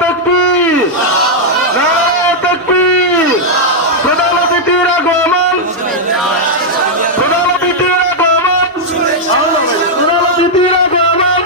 তাকবীর, নারে তাকবীর। প্রধান অতিথির আগমন, প্রধান অতিথির আগমন, প্রধান অতিথির আগমন,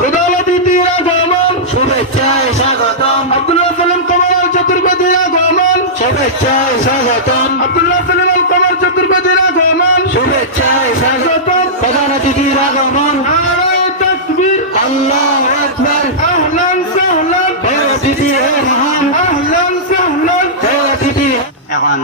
প্রধান অতিথির আগমন, শুভেচ্ছায় স্বাগতম। আব্দুল্লাহ সালেম কমল চতুর্বেদীর আগমন, শুভেচ্ছায় স্বাগতম। আব্দুল্লাহ সালেম কমল চতুর্বেদীর আগমন, শুভেচ্ছায় স্বাগতম। প্রধান অতিথির আগমন, নারে তাকবীর, আল্লাহু আকবার। আহলান সাহলান, হে অতিথি হে মেহমান, আহলান সাহলান, হে অতিথি। এখন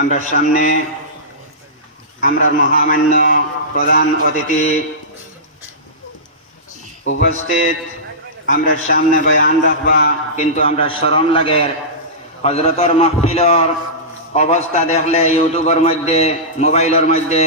আমরা সামনে আমরা মহামান্য প্রধান অতিথি উপস্থিত, আমরা সামনে বয়ান রাখবা, কিন্তু আমরা শরম লাগে হজরতর মাহফিলর অবস্থা দেখলে ইউটিউবের মধ্যে মোবাইলের মধ্যে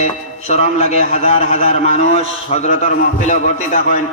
শরম লাগে। হাজার হাজার মানুষ হজরতর মাহফিলে ভর্তি থাকেন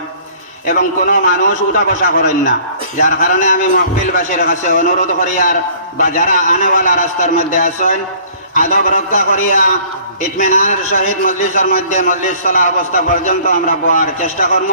এবং কোনো মানুষ উঠা বসা করেন না, যার কারণে আমি মাহফিলবাসীর কাছে অনুরোধ করিয়ার বা যারা আনেওয়ালা রাস্তার মধ্যে আসেন আদব রক্ষা করিয়া ইতমিনানের সহিত মজলিসের মধ্যে মজলিস চলা অবস্থা পর্যন্ত আমরা বলার চেষ্টা করব।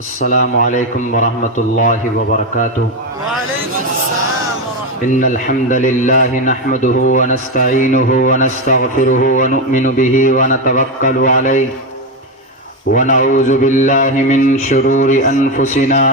السلام عليكم ورحمة الله وبركاته. إن الحمد لله نحمده ونستعينه ونستغفره ونؤمن به ونتوكل عليه ونعوذ بالله من شرور أنفسنا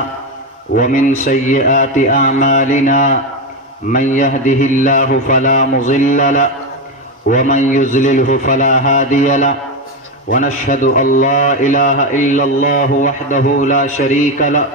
ومن سيئات أعمالنا. من يهده الله فلا مضل له ومن يضلله فلا هادي له. ونشهد أن لا إله إلا الله وحده لا شريك له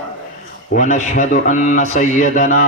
ونشهد أن سيدنا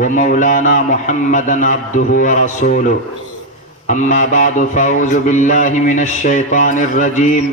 ومولانا محمدا عبده ورسوله. أما بعد فأعوذ بالله من الشيطان الرجيم.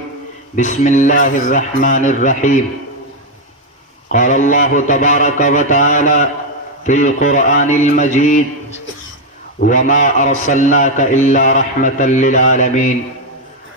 بسم الله الرحمن الرحيم. قال الله تبارك وتعالى في القرآن المجيد وما أرسلناك إلا رحمة للعالمين.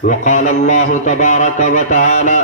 وقال الله تبارك وتعالى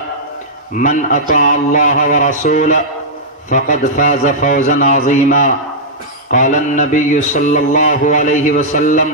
من أطاع الله ورسوله فقد فاز فوزا عظيما. قال النبي صلى الله عليه وسلم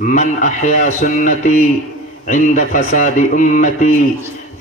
من أحيا سنتي عند فساد أمتي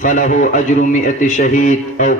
فله أجر 100 شهيد أو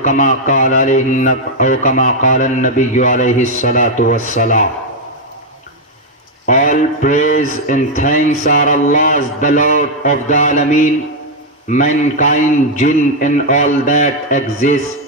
كما قال النبي عليه الصلاة والسلام. All praise and thanks are Allah's, the Lord of the Alameen, mankind, jinn and all that exist.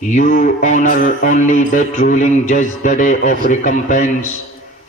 You honor only that ruling judge, the day of recompense.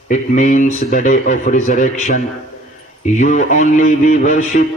It means the day of resurrection. You only we worship,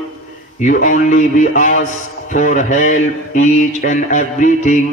you only we ask for help, each and everything.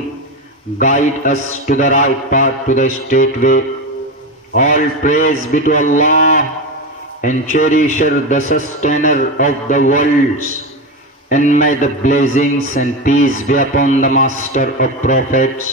Guide us to the right path, to the straight way. All praise be to Allah and cherisher, the sustainer of the worlds, and may the blessings and peace be upon the master of prophets,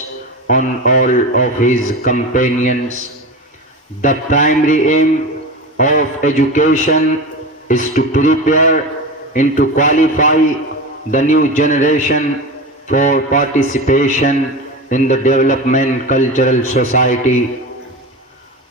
on all of his companions. The primary aim of education is to prepare and to qualify the new generation for participation in the development cultural society.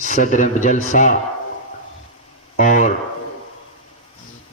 صدر جلسہ اور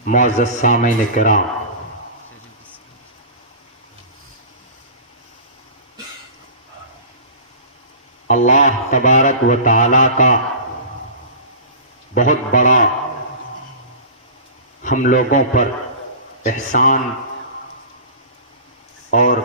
معزز سامعین کرام، اللہ تبارک و تعالی کا بہت بڑا ہم لوگوں پر احسان اور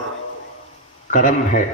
کرم ہے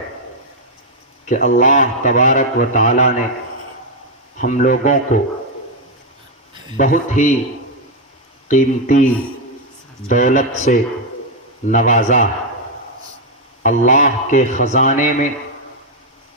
کہ اللہ تبارک و تعالی نے ہم لوگوں کو بہت ہی قیمتی دولت سے نوازا۔ اللہ کے خزانے میں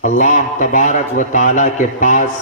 اللہ تبارک و تعالی کے پاس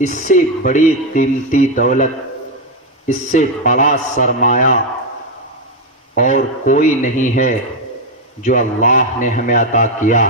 اس سے بڑی قیمتی دولت، اس سے بڑا سرمایہ اور کوئی نہیں ہے جو اللہ نے ہمیں عطا کیا۔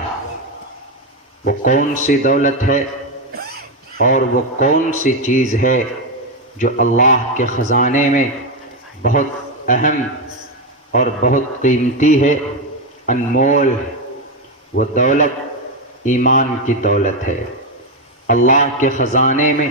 وہ کون سی دولت ہے اور وہ کون سی چیز ہے جو اللہ کے خزانے میں بہت اہم اور بہت قیمتی ہے، انمول ہے؟ وہ دولت ایمان کی دولت ہے۔ اللہ کے خزانے میں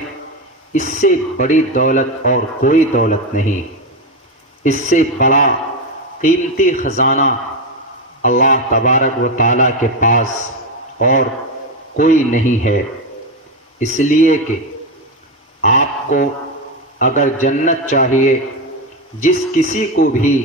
اس سے بڑی دولت اور کوئی دولت نہیں، اس سے بڑا قیمتی خزانہ اللہ تبارک و تعالیٰ کے پاس اور کوئی نہیں ہے۔ اس لیے کہ آپ کو اگر جنت چاہیے، جس کسی کو بھی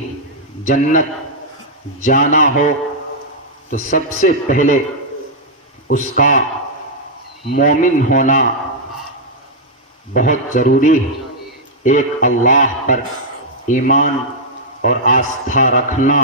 جنت جانا ہو تو سب سے پہلے اس کا مومن ہونا بہت ضروری ہے۔ ایک اللہ پر ایمان اور آستھا رکھنا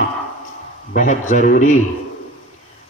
بہت ضروری ہے۔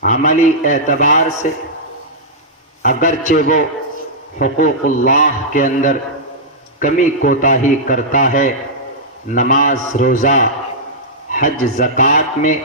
عملی اعتبار سے اگرچہ وہ حقوق اللہ کے اندر کمی کوتاہی کرتا ہے، نماز روزہ حج زکوٰۃ میں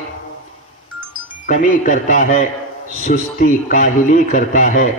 کمی کرتا ہے، سستی کاہلی کرتا ہے،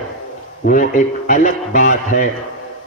وہ ایک الگ بات ہے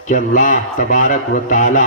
کہ اللہ تبارک و تعالی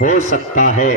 ہو سکتا ہے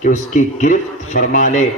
کہ اس کی گرفت فرما لے،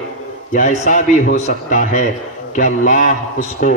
یا ایسا بھی ہو سکتا ہے کہ اللہ اس کو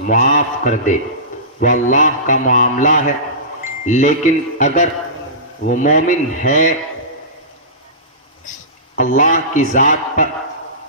معاف کر دے۔ وہ اللہ کا معاملہ ہے۔ لیکن اگر وہ مومن ہے، اللہ کی ذات پر،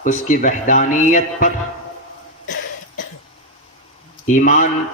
اس کی وحدانیت پر ایمان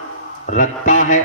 رکھتا ہے،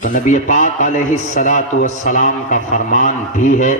تو نبی پاک علیہ السلام کا فرمان بھی ہے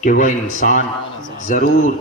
کہ وہ انسان ضرور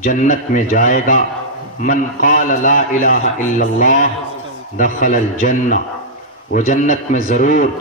جنت میں جائے گا۔ من قال لا الہ الا اللہ دخل الجنہ، وہ جنت میں ضرور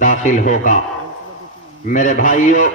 داخل ہوگا۔ میرے بھائیوں،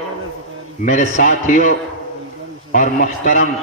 میرے ساتھیوں اور محترم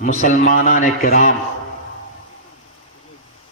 مسلمانان کرام،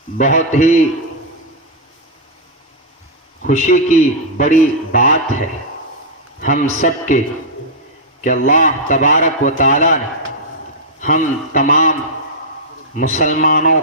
بہت ہی خوشی کی بڑی بات ہے ہم سب کے کہ اللہ تبارک و تعالی نے ہم تمام مسلمانوں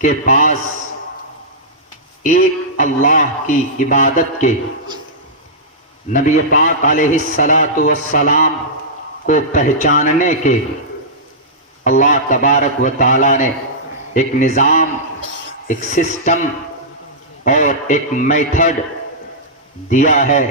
کے پاس ایک اللہ کی عبادت کے، نبی پاک علیہ السلام کو پہچاننے کے اللہ تبارک و تعالی نے ایک نظام، ایک سسٹم اور ایک میتھڈ دیا ہے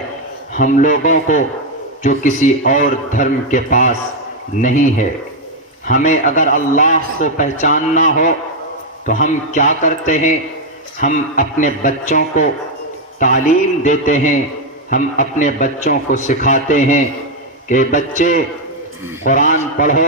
ہم لوگوں کو، جو کسی اور دھرم کے پاس نہیں ہے۔ ہمیں اگر اللہ کو پہچاننا ہو تو ہم کیا کرتے ہیں؟ ہم اپنے بچوں کو تعلیم دیتے ہیں، ہم اپنے بچوں کو سکھاتے ہیں کہ بچے قرآن پڑھو،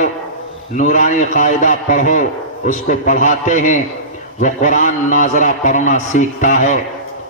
نورانی قاعدہ پڑھو، اس کو پڑھاتے ہیں، وہ قرآن ناظرہ پڑھنا سیکھتا ہے،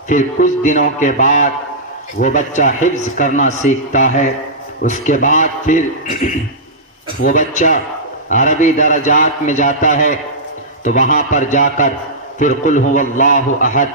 پھر کچھ دنوں کے بعد وہ بچہ حفظ کرنا سیکھتا ہے، اس کے بعد پھر وہ بچہ عربی درجات میں جاتا ہے، تو وہاں پر جا کر پھر قل هو اللہ احد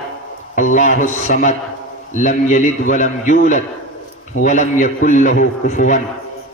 اللہ الصمد لم یلد ولم یولد ولم یکن لہ کفوا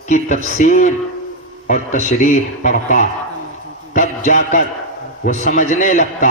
کی تفسیر اور تشریح پڑھتا، تب جا کر وہ سمجھنے لگتا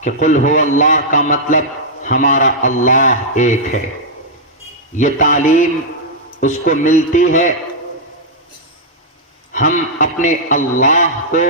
کہ قل هو اللہ کا مطلب ہمارا اللہ ایک ہے۔ یہ تعلیم اس کو ملتی ہے۔ ہم اپنے اللہ کو،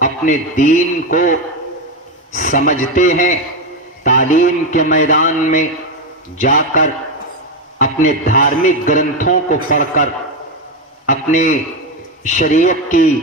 اپنے دین کو سمجھتے ہیں، تعلیم کے میدان میں جا کر اپنے دھارمک گرنتھوں کو پڑھ کر اپنے شریعت کی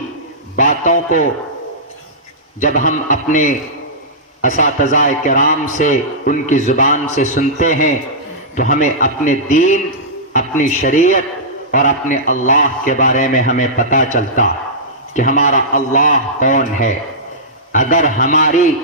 باتوں کو جب ہم اپنے اساتذہ کرام سے ان کی زبان سے سنتے ہیں تو ہمیں اپنے دین، اپنی شریعت اور اپنے اللہ کے بارے میں ہمیں پتہ چلتا کہ ہمارا اللہ کون ہے۔ اگر ہماری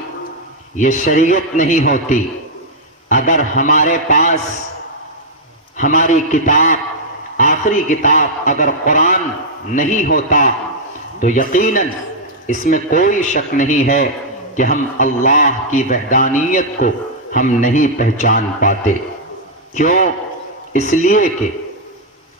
یہ شریعت نہیں ہوتی، اگر ہمارے پاس ہماری کتاب، آخری کتاب اگر قرآن نہیں ہوتا تو یقیناً اس میں کوئی شک نہیں ہے کہ ہم اللہ کی وحدانیت کو ہم نہیں پہچان پاتے۔ کیوں؟ اس لیے کہ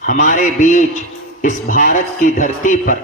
ہمارے بیچ اس بھارت کی دھرتی پر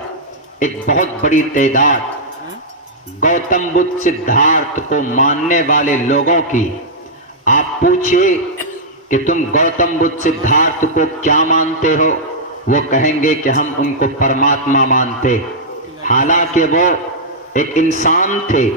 ایک بہت بڑی تعداد گوتم بدھ سدھارتھ کو ماننے والے لوگوں کی، آپ پوچھئے کہ تم گوتم بدھ سدھارتھ کو کیا مانتے ہو، وہ کہیں گے کہ ہم ان کو پرماتما مانتے، حالانکہ وہ ایک انسان تھے،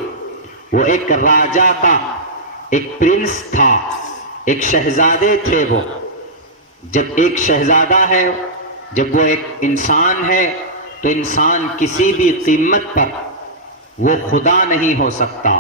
وہ ایک راجا کا ایک پرنس تھا، ایک شہزادے تھے۔ وہ جب ایک شہزادہ ہے، جب وہ ایک انسان ہے تو انسان کسی بھی قیمت پر وہ خدا نہیں ہو سکتا،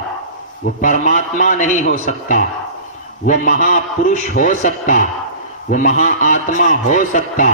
وہ پرماتما نہیں ہو سکتا، وہ مہا پروش ہو سکتا، وہ مہا آتما ہو سکتا،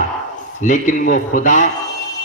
لیکن وہ خدا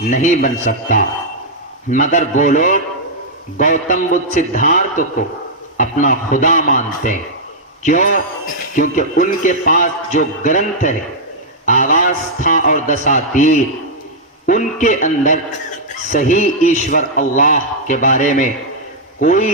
نہیں بن سکتا۔ مگر وہ لوگ گوتم بدھ سدھارتھ کو اپنا خدا مانتے ہیں۔ کیوں؟ کیونکہ ان کے پاس جو گرنتھ ہے، آواستھا اور دساتیر، ان کے اندر صحیح ایشور اللہ کے بارے میں کوئی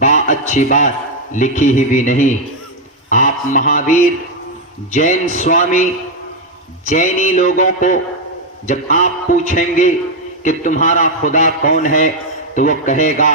اچھی بات لکھی ہی بھی نہیں۔ آپ مہاویر جین سوامی جینی لوگوں کو جب آپ پوچھیں گے کہ تمہارا خدا کون ہے تو وہ کہے گا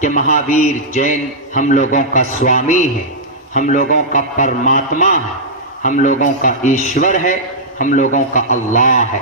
کہ مہاویر جین ہم لوگوں کا سوامی ہے، ہم لوگوں کا پرماتما ہے، ہم لوگوں کا ایشور ہے، ہم لوگوں کا اللہ ہے۔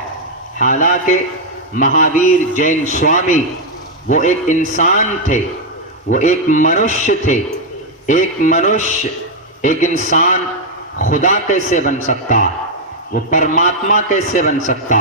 حالانکہ مہاویر جین سوامی وہ ایک انسان تھے، وہ ایک منشیہ تھے۔ ایک منشیہ، ایک انسان خدا کیسے بن سکتا؟ وہ پرماتما کیسے بن سکتا؟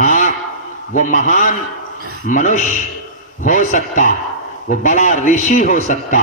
ہاں، وہ مہان منشیہ ہو سکتا، وہ بڑا رشی ہو سکتا،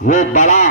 وہ بڑا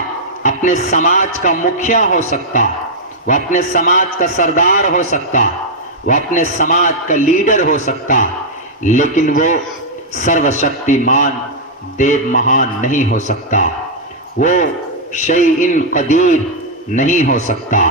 اپنے سماج کا مکھیا ہو سکتا، وہ اپنے سماج کا سردار ہو سکتا، وہ اپنے سماج کا لیڈر ہو سکتا، لیکن وہ سرو شکتیمان دیو مہان نہیں ہو سکتا، وہ شیء قدیر نہیں ہو سکتا،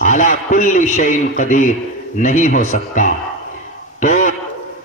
علی کل شیء قدیر نہیں ہو سکتا۔ تو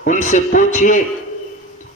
ان سے پوچھئے،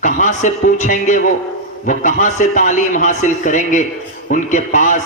کہاں سے پوچھیں گے وہ کہاں سے تعلیم حاصل کریں گے؟ ان کے پاس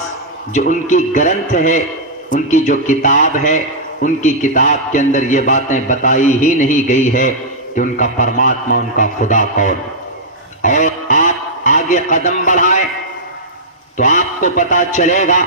جو ان کی گرنتھ ہے، ان کی جو کتاب ہے، ان کی کتاب کے اندر یہ باتیں بتائی ہی نہیں گئی ہے کہ ان کا پرماتما، ان کا خدا کون۔ اور آپ آگے قدم بڑھائیں تو آپ کو پتا چلے گا،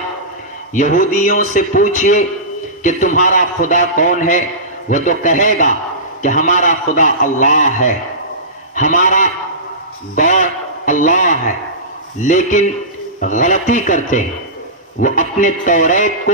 یہودیوں سے پوچھئے کہ تمہارا خدا کون ہے، وہ تو کہے گا کہ ہمارا خدا اللہ ہے، ہمارا گاڈ اللہ ہے، لیکن غلطی کرتے ہیں، وہ اپنے توریت کو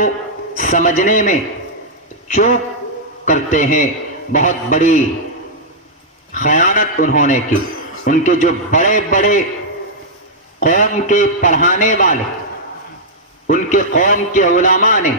سمجھنے میں چوک کرتے ہیں۔ بہت بڑی خیانت انہوں نے کی۔ ان کے جو بڑے بڑے قوم کے پڑھانے والے، ان کے قوم کے علماء نے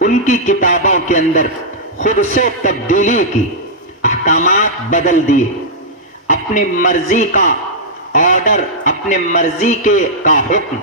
ان کی کتابوں کے اندر خود سے تبدیلی کی، احکامات بدل دیے، اپنی مرضی کا آرڈر، اپنے مرضی کا حکم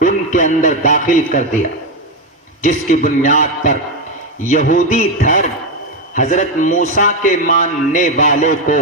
ان کے اندر داخل کر دیا، جس کی بنیاد پر یہودی دھرم، حضرت موسیٰ کے ماننے والے کو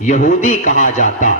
یہودی کہا جاتا،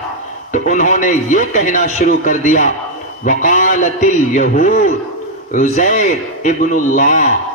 تو انہوں نے یہ کہنا شروع کر دیا، وقالت الیہود عزیر ابن اللہ،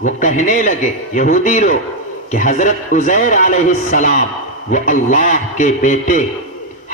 وہ کہنے لگے یہودی لوگ کہ حضرت عزیر علیہ السلام وہ اللہ کے بیٹے،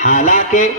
حالانکہ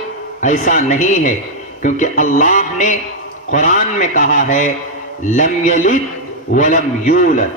ایسا نہیں ہے، کیونکہ اللہ نے قرآن میں کہا ہے لم یلد ولم یولد،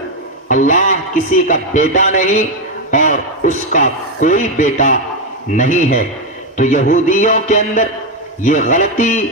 اللہ کسی کا بیٹا نہیں اور اس کا کوئی بیٹا نہیں ہے۔ تو یہودیوں کے اندر یہ غلطی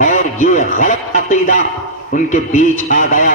اور یہ غلط عقیدہ ان کے بیچ آ گیا.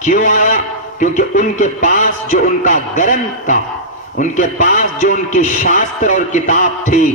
کیوں آیا؟ کیونکہ ان کے پاس جو ان کا گرنتھ تھا، ان کے پاس جو ان کی شاستر اور کتاب تھی،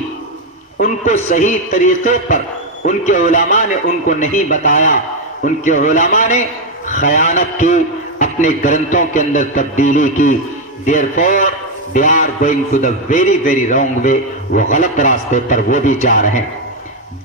ان کو صحیح طریقے پر ان کے علماء نے ان کو نہیں بتایا. ان کے علماء نے خیانت کی، اپنے گرنتھوں کے اندر تبدیلی کی. Therefore, they are going to the very, very wrong way. وہ غلط راستے پر وہ بھی جا رہے ہیں.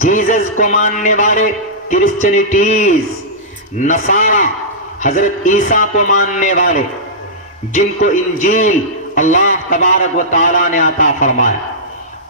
جیزس کو ماننے والے کرسچنٹیز، نصارہ، حضرت عیسیٰ کو ماننے والے، جن کو انجیل اللہ تبارک و تعالیٰ نے عطا فرمایا،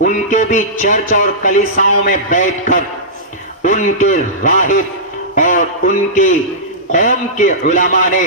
ان کے بھی چرچ اور کلیساؤں میں بیٹھ کر ان کے راہب اور ان کے قوم کے علماء نے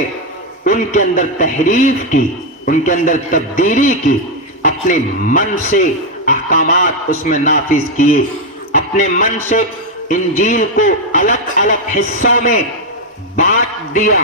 ان کے اندر تحریف کی، ان کے اندر تبدیلی کی، اپنے من سے احکامات اس میں نافذ کیے، اپنے من سے انجیل کو الگ الگ حصوں میں بانٹ دیا،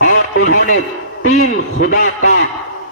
اور انہوں نے 3 خدا کا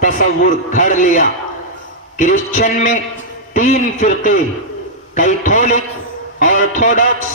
تصور گھڑ لیا. کرسچن میں 3 فرقے، کیتھولک، آرتھوڈکس،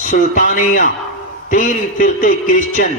سلطانیہ، 3 فرقے کرسچن.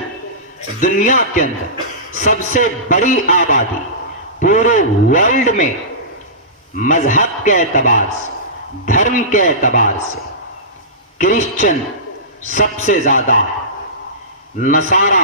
دنیا کے اندر سب سے بڑی آبادی پورے ورلڈ میں مذہب کے اعتبار سے، دھرم کے اعتبار سے کرسچن سب سے زیادہ ہے، نصارہ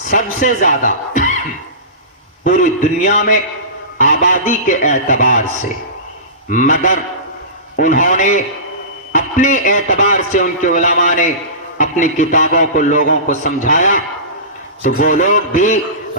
سب سے زیادہ پوری دنیا میں آبادی کے اعتبار سے. مگر انہوں نے اپنے اعتبار سے، ان کے علماء نے اپنی کتابوں کو لوگوں کو سمجھایا تو وہ لوگ بھی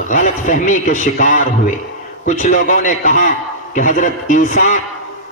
غلط فہمی کے شکار ہوئے. کچھ لوگوں نے کہا کہ حضرت عیسیٰ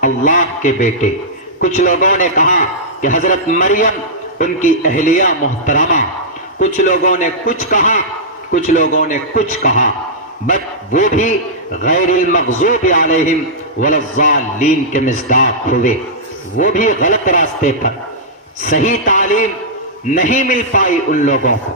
اللہ کے بیٹے، کچھ لوگوں نے کہا کہ حضرت مریم ان کی اہلیہ محترمہ، کچھ لوگوں نے کچھ کہا، کچھ لوگوں نے کچھ کہا، بٹ وہ بھی غیر المغضوب علیہم ولا الضالین کے مصداق ہوئے. وہ بھی غلط راستے پر. صحیح تعلیم نہیں مل پائی ان لوگوں کو،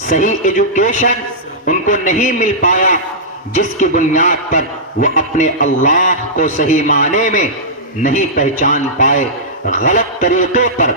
صحیح ایجوکیشن ان کو نہیں مل پایا، جس کی بنیاد پر وہ اپنے اللہ کو صحیح معنی میں نہیں پہچان پائے. غلط طریقے پر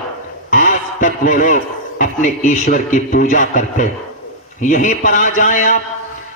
آج تک وہ لوگ اپنے ایشور کی پوجا کرتے. یہیں پر آ جائیں آپ،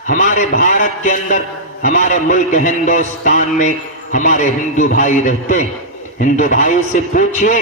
ہمارے بھارت کے اندر، ہمارے ملک ہندوستان میں ہمارے ہندو بھائی رہتے ہیں. ہندو بھائی سے پوچھئے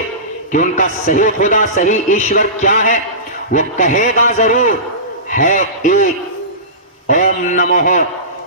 کہ ان کا صحیح خدا، صحیح ایشور کیا ہے؟ وہ کہے گا ضرور ہے ایک، اوم نمو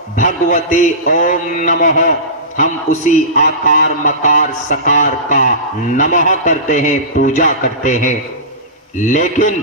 بھگوتی اوم نمو. ہم اسی آکار مکار سکار کا نمو کرتے ہیں، پوجا کرتے ہیں. لیکن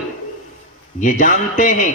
یہ جانتے ہیں،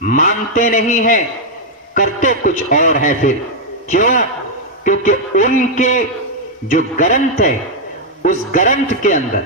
مانتے نہیں ہیں، کرتے کچھ اور ہے. پھر کیوں؟ کیونکہ ان کے جو گرنتھ ہے، اس گرنتھ کے اندر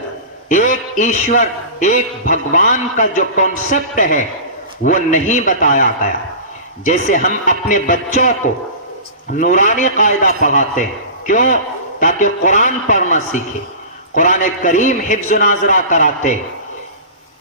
ایک ایشور، ایک بھگوان کا جو کانسیپٹ ہے وہ نہیں بتایا گیا. جیسے ہم اپنے بچوں کو نورانی قاعدہ پڑھاتے ہیں، کیوں؟ تاکہ قرآن پڑھنا سیکھے، قرآن کریم حفظ و ناظرہ کراتے ہیں.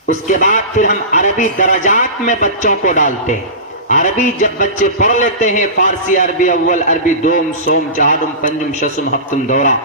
اس کے بعد پھر ہم عربی درجات میں بچوں کو ڈالتے ہیں. عربی جب بچے پڑھ لیتے ہیں، فارسی عربی اول، عربی دوم، سوم، چہارم، پنجم، ششم، ہفتم، دورہ،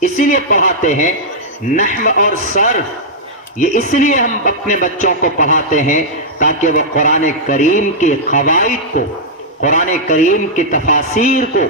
اسی لیے پڑھاتے ہیں. نحو اور صرف یہ اس لیے ہم اپنے بچوں کو پڑھاتے ہیں تاکہ وہ قرآن کریم کے قواعد کو، قرآن کریم کی تفاسیر کو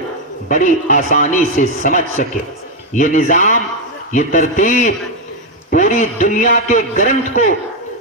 بڑی آسانی سے سمجھ سکے. یہ نظام، یہ ترتیب پوری دنیا کے گرنتھ کو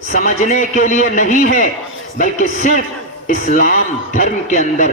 سمجھنے کے لیے نہیں ہے، بلکہ صرف اسلام دھرم کے اندر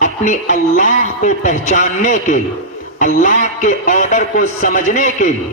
اپنی اللہ کو پہچاننے کے لیے، اللہ کے آرڈر کو سمجھنے کے لیے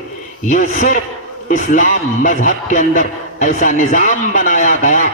یہ صرف اسلام مذہب کے اندر ایسا نظام بنایا گیا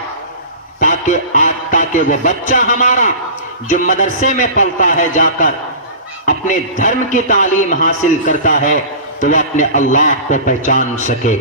تاکہ وہ بچہ ہمارا جو مدرسے میں پڑھتا ہے، جا کر اپنے دھرم کی تعلیم حاصل کرتا ہے تو وہ اپنے اللہ کو پہچان سکے.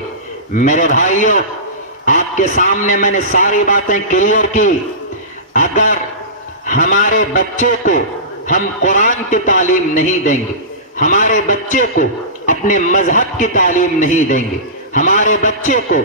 میرے بھائیوں، آپ کے سامنے میں نے ساری باتیں کلیئر کی. اگر ہمارے بچے کو ہم قرآن کی تعلیم نہیں دیں گے، ہمارے بچے کو اپنے مذہب کی تعلیم نہیں دیں گے، ہمارے بچے کو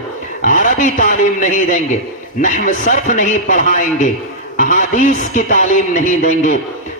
عربی تعلیم نہیں دیں گے، نحو صرف نہیں پڑھائیں گے، احادیث کی تعلیم نہیں دیں گے،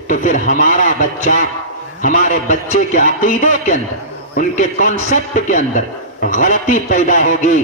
تو پھر ہمارا بچہ، ہمارے بچے کے عقیدے کے اندر، ان کے کانسیپٹ کے اندر غلطی پیدا ہوگی،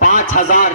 5,000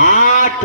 8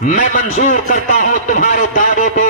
میں منظور کرتا ہوں تمہارے دعوے کو.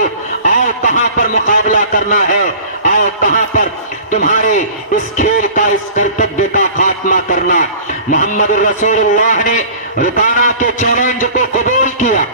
آؤ کہاں پر مقابلہ کرنا ہے, آؤ کہاں پر تمہارے اس کھیل کا, اس کرتویہ کا خاتمہ کرنا. محمد رسول اللہ نے رکانہ کے چیلنج کو قبول کیا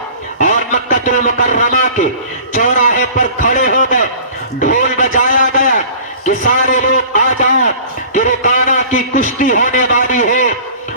اور مکہ المکرمہ کے چوراہے پر کھڑے ہو گئے. ڈھول بجایا گیا کہ سارے لوگ آ جاؤ کہ رکانہ کی کشتی ہونے والی ہے,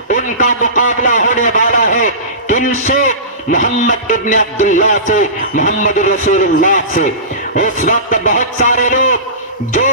ان کا مقابلہ ہونے والا ہے. کن سے؟ محمد ابن عبداللہ سے, محمد رسول اللہ سے. اس وقت بہت سارے لوگ جو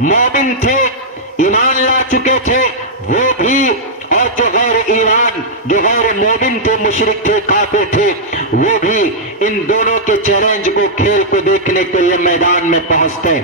مومن تھے, ایمان لا چکے تھے, وہ بھی, اور جو غیر مومن تھے, مشرک تھے, کافر تھے, وہ بھی ان دونوں کے چیلنج کو, کھیل کو دیکھنے کے لیے میدان میں پہنچتے.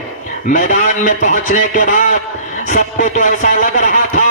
میدان میں پہنچنے کے بعد سب کو تو ایسا لگ رہا تھا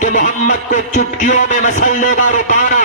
کہ محمد کو چٹکیوں میں مسل لے گا رکانہ.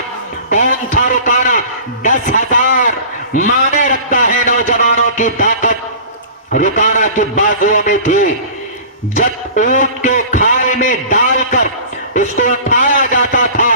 کون تھا رکانہ؟ 10,000 مانے رکھتا ہے نوجوانوں کی طاقت رکانہ کی بازوؤں میں تھی. جب اونٹ کے کھال میں ڈال کر اس کو اٹھایا جاتا تھا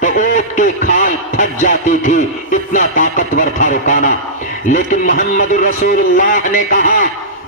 تو اونٹ کی کھال پھٹ جاتی تھی, اتنا طاقتور تھا رکانہ. لیکن محمد رسول اللہ نے کہا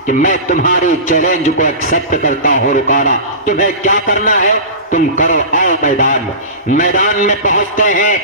کہ میں تمہاری چیلنج کو ایکسپٹ کرتا ہوں رکانہ, تمہیں کیا کرنا ہے تم کرو, آؤ میدان میں. میدان میں پہنچتے ہیں,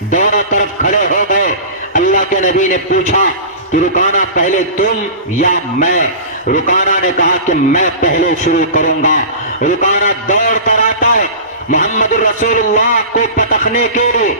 دونوں طرف کھڑے ہو گئے. اللہ کے نبی نے پوچھا کہ رکانہ پہلے تم یا میں؟ رکانہ نے کہا کہ میں پہلے شروع کروں گا. رکانہ دوڑ کر آتا ہے محمد رسول اللہ کو پتخنے کے لیے.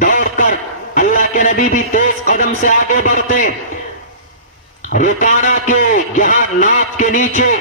دوڑ کر اللہ کے نبی بھی تیز قدم سے آگے بڑھتے. رکانہ کے یہاں ناک کے نیچے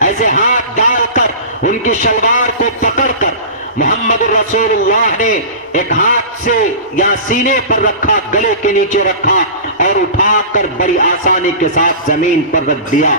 ایسے ہاتھ ڈال کر ان کی شلوار کو پکڑ کر محمد رسول اللہ نے ایک ہاتھ سے یا سینے پر رکھا, گلے کے نیچے رکھا اور اٹھا کر بڑی آسانی کے ساتھ زمین پر رکھ دیا.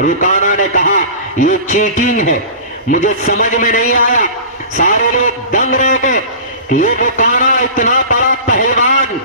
رکانہ نے کہا یہ چیٹنگ ہے, مجھے سمجھ میں نہیں آیا. سارے لوگ دنگ رہ گئے کہ یہ رکانہ اتنا بڑا پہلوان,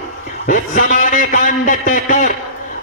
اس زمانے کا انڈرٹیکر,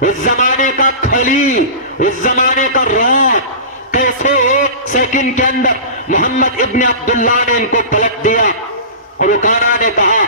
اس زمانے کا کھلی, اس زمانے کا راک, کیسے ایک سیکنڈ کے اندر محمد ابن عبداللہ نے ان کو پلٹ دیا. رکانہ نے کہا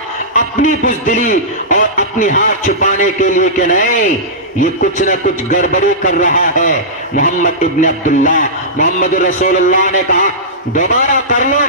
اپنی بزدلی اور اپنی ہاتھ چھپانے کے لیے کہ نہیں, یہ کچھ نہ کچھ گڑبڑی کر رہا ہے محمد ابن عبداللہ. محمد رسول اللہ نے کہا دوبارہ کر لو,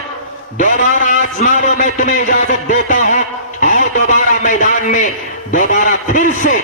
دوبارہ آزما لو, میں تمہیں اجازت دیتا ہوں, آؤ دوبارہ میدان میں. دوبارہ پھر سے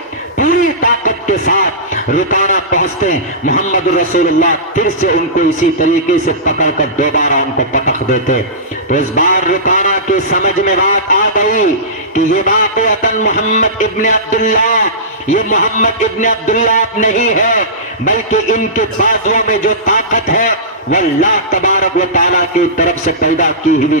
پوری طاقت کے ساتھ رکانہ پہنچتے ہیں. محمد رسول اللہ پھر سے ان کو اسی طریقے سے پکڑ کر دوبارہ ان کو پٹخ دیتے. تو اس بار رکانہ کے سمجھ میں بات آ گئی کہ یہ واقعتاً محمد ابن عبداللہ, یہ محمد ابن عبداللہ نہیں ہے, بلکہ ان کے بازوؤں میں جو طاقت ہے وہ اللہ تبارک و تعالیٰ کی طرف سے پیدا کی ہوئی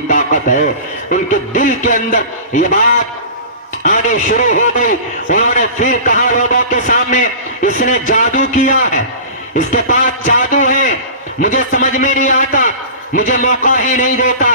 طاقت ہے. ان کے دل کے اندر یہ بات آنے شروع ہو گئی. انہوں نے پھر کہا لوگوں کے سامنے اس نے جادو کیا ہے, اس کے پاس جادو ہے, مجھے سمجھ میں نہیں آتا, مجھے موقع ہی نہیں دیتا.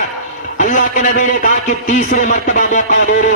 اللہ کے نبی نے کہا کہ تیسری مرتبہ موقع دے دو.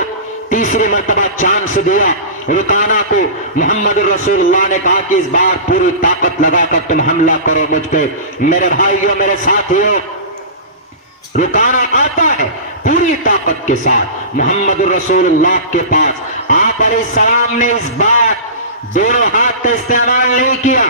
تیسری مرتبہ چانس دیا رکانہ کو. محمد رسول اللہ نے کہا کہ اس بار پوری طاقت لگا کر تم حملہ کرو مجھ پہ. میرے بھائیوں, میرے ساتھیوں, رکانہ آتا ہے پوری طاقت کے ساتھ محمد رسول اللہ کے پاس. آپ علیہ السلام نے اس بار دونوں ہاتھ کا استعمال نہیں کیا,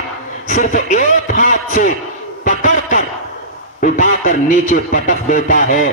صرف ایک ہاتھ سے پکڑ کر اٹھا کر نیچے پٹخ دیتا ہے.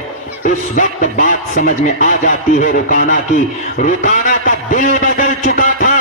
اس وقت بات سمجھ میں آ جاتی ہے رکانہ کی. رکانہ کا دل بدل چکا تھا,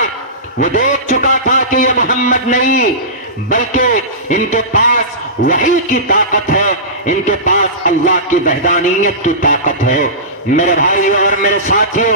وہ دیکھ چکا تھا کہ یہ محمد نہیں بلکہ ان کے پاس وحی کی طاقت ہے, ان کے پاس اللہ کی وحدانیت کی طاقت ہے. میرے بھائیوں اور میرے ساتھیوں,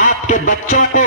آپ کے بچوں کو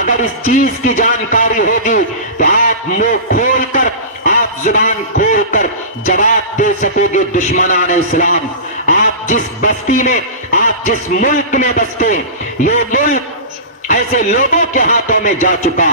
اگر اس چیز کی جانکاری ہوگی تو آپ منہ کھول کر, آپ زبان کھول کر جواب دے سکو گے دشمنان اسلام. آپ جس بستی میں, آپ جس ملک میں بستے, یہ ملک ایسے لوگوں کے ہاتھوں میں جا چکا,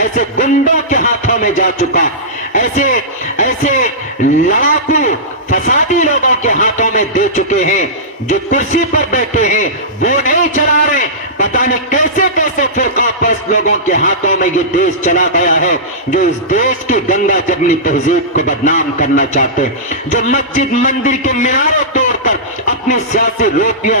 ایسے گنڈوں کے ہاتھوں میں جا چکا, ایسے لڑاکو فسادی لوگوں کے ہاتھوں میں دے چکے ہیں. جو کرسی پر بیٹھے ہیں وہ نہیں چلا رہے, پتہ نہیں کیسے کیسے فرقہ پرست لوگوں کے ہاتھوں میں یہ دیش چلا گیا ہے, جو اس دیش کی گنگا جمنی تہذیب کو بدنام کرنا چاہتے ہیں, جو مسجد مندر کے میناروں توڑ کر اپنی سیاسی روٹیاں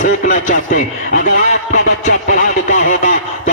سینکنا چاہتے ہیں. اگر آپ کا بچہ پڑھا لکھا ہوگا تو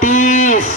30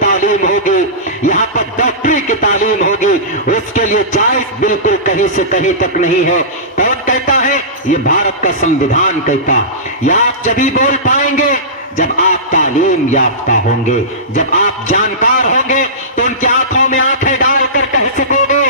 تعلیم ہوگی, یہاں پر ڈاکٹری کی تعلیم ہوگی, اس کے لیے جائز بالکل کہیں سے کہیں تک نہیں ہے. کون کہتا ہے؟ یہ بھارت کا سنویدھان کہتا. یہ آپ جبھی بول پائیں گے جب آپ تعلیم یافتہ ہوں گے, جب آپ جانکار ہوں گے تو ان کی آنکھوں میں آنکھیں ڈال کر کہہ سکو گے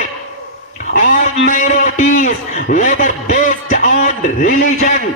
all minorities whether based on religion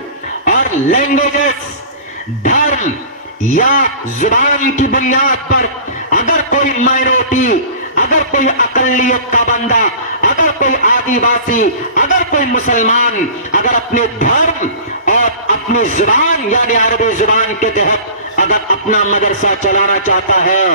or languages, دھرم یا زبان کی بنیاد پر اگر کوئی مائنورٹی, اگر کوئی اقلیت کا بندہ, اگر کوئی آدیواسی, اگر کوئی مسلمان اگر اپنے دھرم اور اپنی زبان یعنی عربی زبان کے تحت اگر اپنا مدرسہ چلانا چاہتا ہے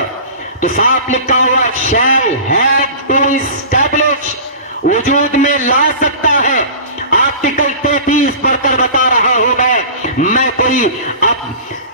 تو صاف لکھا ہوا shall have to establish, وجود میں لا سکتا ہے. آرٹیکل 33 پڑھ کر بتا رہا ہوں میں کوئی اب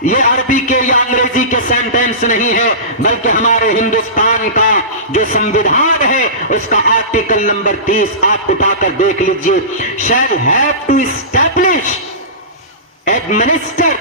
یہ عربی کے یا انگریزی کے سینٹینس نہیں ہے, بلکہ ہمارے ہندوستان کا جو سنویدھان ہے اس کا آرٹیکل نمبر 30 آپ اٹھا کر دیکھ لیجئے. shall have to establish, administer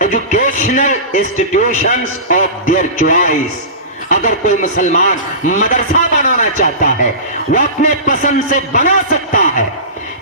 educational institutions of their choice. اگر کوئی مسلمان مدرسہ بنانا چاہتا ہے وہ اپنے پسند سے بنا سکتا ہے.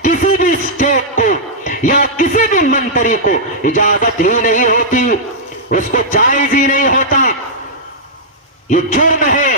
کسی بھی اسٹیٹ کو یا کسی بھی منتری کو اجازت ہی نہیں ہوتی, اس کو جائز ہی نہیں ہوتا, یہ جرم ہے,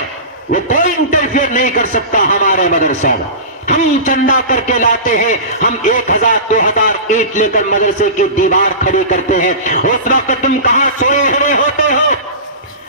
وہ کوئی انٹرفیئر نہیں کر سکتا ہمارے مدرسہ میں. ہم چندہ کر کے لاتے ہیں, ہم 1000-2000 اینٹ لے کر مدرسے کی دیوار کھڑی کرتے ہیں. اس وقت تم کہاں سوئے ہوئے ہوتے ہو؟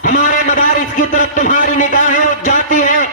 ہمارے مدارس کی طرف تمہاری نگاہیں اٹھ جاتی ہیں.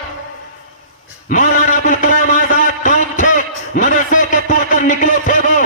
مولانا ابوالکلام آزاد کون تھے؟ مدرسے کے پڑھ کر نکلے تھے وہ.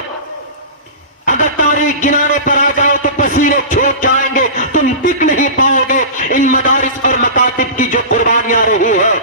اگر تاریخ گنانے پر آ جاؤ تو پسینے چھوٹ جائیں گے, تم ٹک نہیں پاؤ گے ان مدارس اور مکاتب کی جو قربانیاں رہی ہے.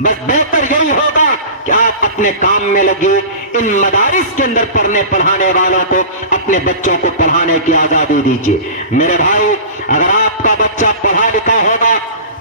بس بہتر یہی ہوگا کہ آپ اپنے کام میں لگے, ان مدارس کے اندر پڑھنے پڑھانے والوں کو اپنے بچوں کو پڑھانے کی آزادی دیجیے. میرے بھائی, اگر آپ کا بچہ پڑھا لکھا ہوگا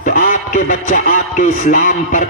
تو آپ کے بچہ آپ کے اسلام پر,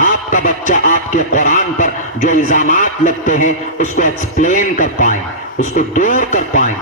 آپ کا بچہ آپ کے قرآن پر جو الزامات لگتے ہیں اس کو ایکسپلین کر پائیں, اس کو دور کر پائیں,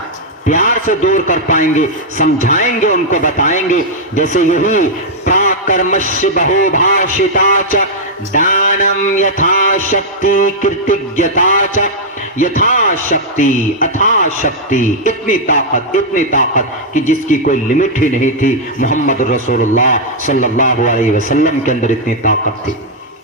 پیار سے دور کر پائیں گے, سمجھائیں گے, ان کو بتائیں گے. جیسے یہی پراکرمش بہو بھاشتا چ دانم یتھا شکتی کرتگیتا چ یتھا شکتی اتھا شکتی. اتنی طاقت کہ جس کی کوئی لمٹ ہی نہیں تھی. محمد رسول اللہ صلی اللہ علیہ وسلم کے اندر اتنی طاقت تھی.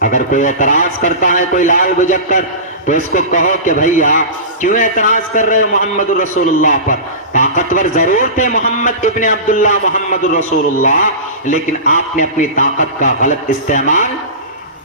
اگر کوئی اعتراض کرتا ہے کوئی لال بجک کر تو اس کو کہو کہ بھیا کیوں اعتراض کر رہے ہو محمد الرسول اللہ پر؟ طاقتور ضرور تھے محمد ابن عبداللہ محمد الرسول اللہ, لیکن آپ نے اپنی طاقت کا غلط استعمال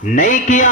نہیں کیا.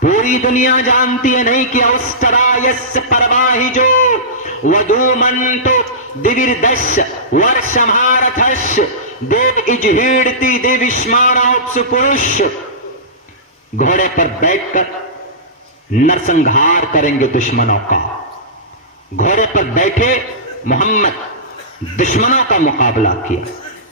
پوری دنیا جانتی ہے نہیں کیا. اس طرح یس پرواہی جو ودومن تو دیوردش ورشمہارتھش دیو اجہیڑتی دیوشمانا اپسپرش. گھوڑے پر بیٹھ کر نرسنگھار کریں گے دشمنوں کا. گھوڑے پر بیٹھے محمد دشمنوں کا مقابلہ کیا,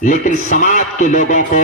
لیکن سماج کے لوگوں کو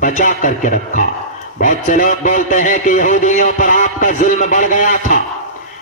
بچا کر کے رکھا. بہت سے لوگ بولتے ہیں کہ یہودیوں پر آپ کا ظلم بڑھ گیا تھا.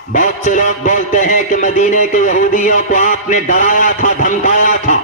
بہت سے لوگ بولتے ہیں کہ مدینے کے یہودیوں کو آپ نے ڈرایا تھا, دھمکایا تھا.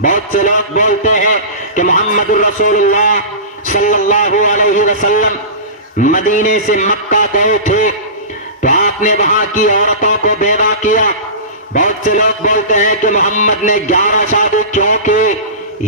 بہت سے لوگ بولتے ہیں کہ محمد الرسول اللہ صلی اللہ علیہ وسلم مدینے سے مکہ گئے تھے تو آپ نے وہاں کی عورتوں کو بیوہ کیا. بہت سے لوگ بولتے ہیں کہ محمد نے 11 شادی کیوں کی؟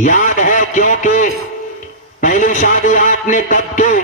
یاد ہے کیوں کی؟ پہلی شادی آپ نے کب کی؟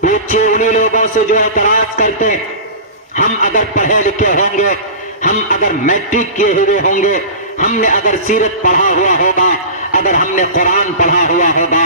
پوچھئے انہی لوگوں سے جو اعتراض کرتے ہیں. ہم اگر پڑھے لکھے ہوں گے, ہم اگر میٹرک کیے ہوئے ہوں گے, ہم نے اگر سیرت پڑھا ہوا ہوگا, اگر ہم نے قرآن پڑھا ہوا ہوگا,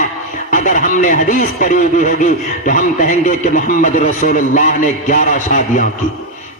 اگر ہم نے حدیث پڑھی ہوئی ہوگی تو ہم کہیں گے کہ محمد رسول اللہ نے 11 شادیاں کی.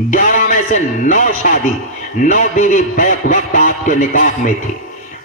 11 میں سے 9 شادی, 9 بیوی بیک وقت آپ کے نکاح میں تھی.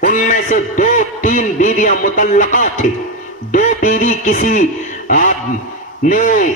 ان میں سے 2-3 بیویاں مطلقہ تھی. 2 بیوی کسی نے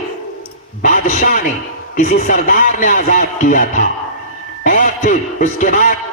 بادشاہ نے, کسی سردار نے آزاد کیا تھا, اور پھر اس کے بعد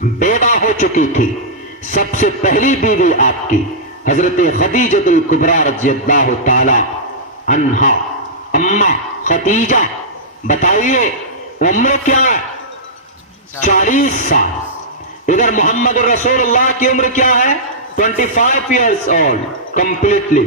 بیوہ ہو چکی تھی. سب سے پہلی بیوی آپ کی حضرت خدیجہ الکبریٰ رضی اللہ تعالی عنہا, اماں خدیجہ. بتائیے عمر کیا ہے؟ 40 سال. ادھر محمد رسول اللہ کی عمر کیا ہے؟ 25 years old completely.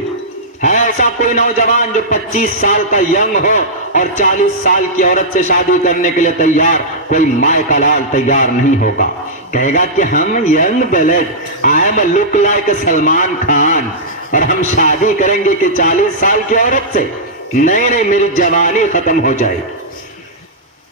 ہے ایسا کوئی نوجوان جو 25 سال کا ینگ ہو اور 40 سال کی عورت سے شادی کرنے کے لیے تیار؟ کوئی مائے کا لال تیار نہیں ہوگا. کہے گا کہ ہم young blood, I am look like Salman Khan, اور ہم شادی کریں گے کہ 40 سال کی عورت سے؟ نہیں نہیں، میری جوانی ختم ہو جائے گی.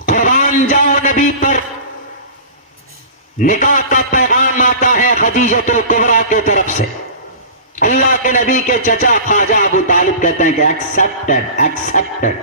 قربان جاؤ نبی پر. نکاح کا پیغام آتا ہے خدیجۃ الکبریٰ کی طرف سے. اللہ کے نبی کے چچا خواجہ ابو طالب کہتے ہیں کہ ایکسپٹڈ،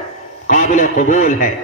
قابل قبول ہے.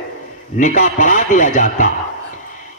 نکاح پڑھا دیا جاتا.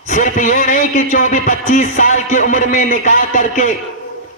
صرف یہ نہیں کہ 24-25 سال کی عمر میں نکاح کر کے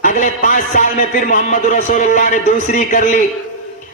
اگلے 5 سال میں پھر محمد رسول اللہ نے دوسری کر لی،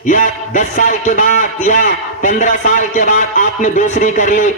یا 10 سال کے بعد یا 15 سال کے بعد آپ نے دوسری کر لی.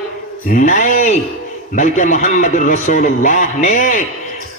نہیں، بلکہ محمد رسول اللہ نے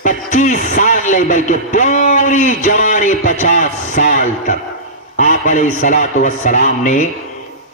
25 سال نہیں بلکہ پوری جوانی 50 سال تک آپ علیہ الصلوۃ والسلام نے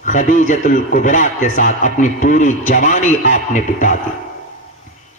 خدیجۃ الکبریٰ کے ساتھ اپنی پوری جوانی آپ نے بتا دی.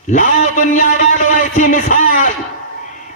لاؤ دنیا والوں ایسی مثال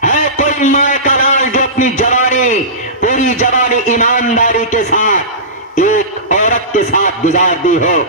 ہے کوئی ماں کا لال جو اپنی جوانی، پوری جوانی ایمانداری کے ساتھ ایک عورت کے ساتھ گزار دی ہو؟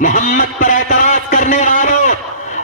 محمد پر اعتراض کرنے والوں،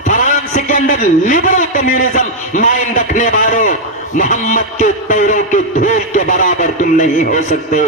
فرانس کے اندر لبرل کمیونزم مائنڈ رکھنے والوں، محمد کے پیروں کے دھول کے برابر تم نہیں ہو سکتے.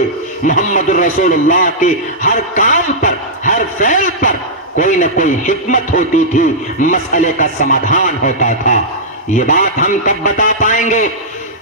محمد رسول اللہ کے ہر کام پر، ہر فعل پر کوئی نہ کوئی حکمت ہوتی تھی، مسئلے کا سمادھان ہوتا تھا. یہ بات ہم کب بتا پائیں گے؟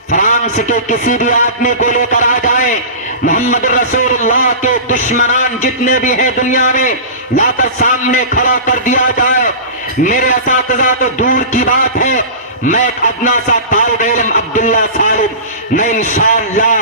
فرانس کے کسی بھی آدمی کو لے کر آ جائیں، محمد رسول اللہ کے دشمنان جتنے بھی ہیں دنیا میں لا کر سامنے کھڑا کر دیا جائے. میرے اساتذہ تو دور کی بات ہے، میں ایک ادنا سا طالب علم عبداللہ صالح، میں انشاءاللہ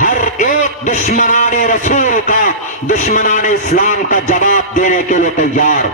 ہر ایک دشمنان رسول کا، دشمنان اسلام کا جواب دینے کے لیے تیار.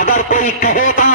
اگر کوئی کہے گا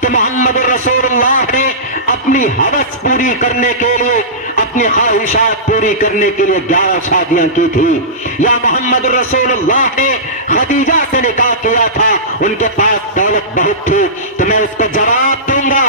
کہ محمد رسول اللہ نے اپنی ہوس پوری کرنے کے لیے، اپنی خواہشات پوری کرنے کے لیے 11 شادیاں کی تھی، یا محمد رسول اللہ نے خدیجہ سے نکاح کیا تھا، ان کے پاس دولت بہت تھی، تو میں اس کو جواب دوں گا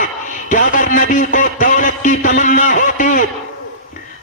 کہ اگر نبی کو دولت کی تمنا ہوتی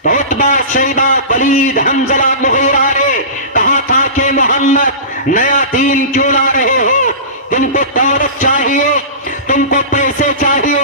تو عتبہ، شیبہ، ولید، حنظلہ، مغیرہ نے کہا تھا کہ محمد نیا دین کیوں لا رہے ہو؟ تم کو دولت چاہیے، تم کو پیسے چاہیے،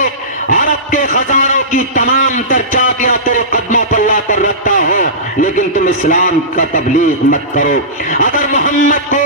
عرب کے خزانوں کی تمام تر چابیاں تیرے قدموں پر لا کر رکھتا ہو، لیکن تم اسلام کا تبلیغ مت کرو. اگر محمد کو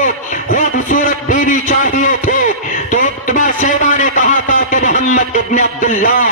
خوبصورت بیوی چاہیے تھے تو عتبہ، شیبہ نے کہا تھا کہ محمد ابن عبداللہ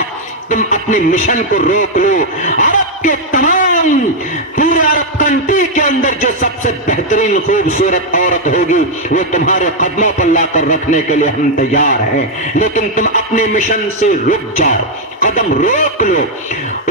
تم اپنے مشن کو روک لو. عرب کے تمام، پورے عرب کنٹری کے اندر جو سب سے بہترین خوبصورت عورت ہوگی وہ تمہارے قدموں پر لا کر رکھنے کے لیے ہم تیار ہیں، لیکن تم اپنے مشن سے رک جاؤ، قدم روک لو.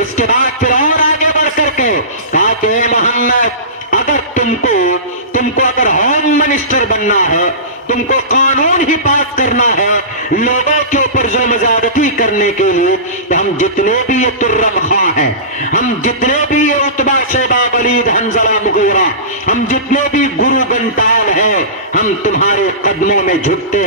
اس کے بعد پھر اور آگے بڑھ کر کے کہا کہ اے محمد، اگر تم کو اگر ہوم منسٹر بننا ہے، تم کو قانون ہی پاس کرنا ہے لوگوں کے اوپر ظلم زیادتی کرنے کے لیے، تو ہم جتنے بھی یہ ترم خاں ہیں، ہم جتنے بھی یہ عتبہ، شیبہ، ولید، حنظلہ، مغیرہ، ہم جتنے بھی گرو گنٹال ہیں، ہم تمہارے قدموں میں جھکتے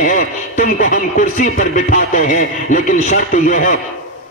ہیں، تم کو ہم کرسی پر بٹھاتے ہیں، لیکن شرط یہ ہے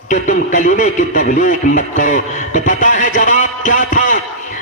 کہ تم کلمے کی تبلیغ مت کرو. تو پتہ ہے جواب کیا تھا؟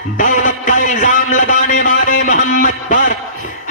دولت کا الزام لگانے والے محمد پر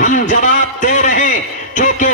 ہم جواب دے رہے، چونکہ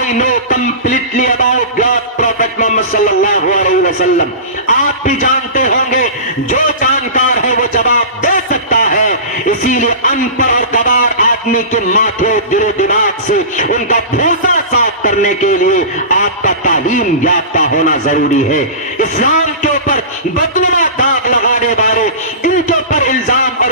I know completely about God Prophet Muhammad صلی اللہ علیہ وسلم. آپ بھی جانتے ہوں گے، جو جانکار ہے وہ جواب دے سکتا ہے، اسی لیے ان پڑھ اور گوار آدمی کے ماتھے، دل و دماغ سے ان کا بھوسا صاف کرنے کے لیے آپ کا تعلیم یافتہ ہونا ضروری ہے. اسلام کے اوپر بدنما داغ لگانے والے، ان کے اوپر الزام اور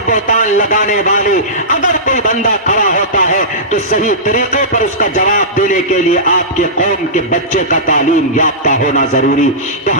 بہتان لگانے والے اگر کوئی بندہ کھڑا ہوتا ہے تو صحیح طریقے پر اس کا جواب دینے کے لیے آپ کے قوم کے بچے کا تعلیم یافتہ ہونا ضروری. تو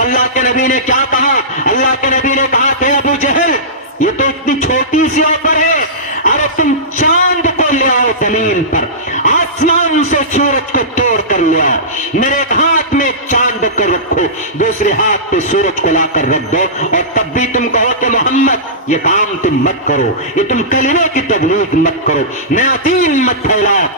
اللہ کے نبی نے کیا کہا؟ اللہ کے نبی نے کہا کہ ابو جہل، یہ تو اتنی چھوٹی سی آفر ہے، ارے تم چاند کو لے آؤ زمین پر، آسمان سے سورج کو توڑ کر لے آؤ، میرے ایک ہاتھ میں چاند کر رکھو، دوسرے ہاتھ پہ سورج کو لا کر رکھ دو، اور تب بھی تم کہو کہ محمد یہ کام تم مت کرو، یہ تم کلمے کی تبلیغ مت کرو، نیا دین مت پھیلاؤ.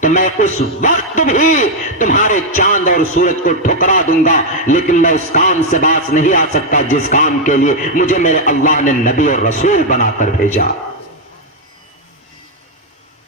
تو میں اس وقت بھی تمہارے چاند اور سورج کو ٹھکرا دوں گا، لیکن میں اس کام سے باز نہیں آ سکتا جس کام کے لیے مجھے میرے اللہ نے نبی اور رسول بنا کر بھیجا۔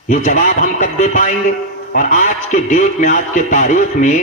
یہ جواب ہم کب دے پائیں گے؟ اور آج کے ڈیٹ میں، آج کے تاریخ میں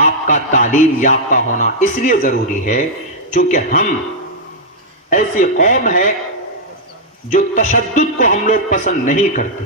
آپ کا تعلیم یافتہ ہونا اس لیے ضروری ہے چونکہ ہم ایسی قوم ہے جو تشدد کو ہم لوگ پسند نہیں کرتے۔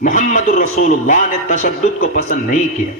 محمد الرسول اللہ نے تشدد کو پسند نہیں کیا۔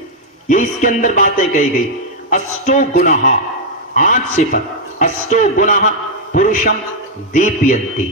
یہ اس کے اندر باتیں کہی گئی، اسٹو گناہ 8 صفت، اسٹو گناہ پروشم دیپینتی۔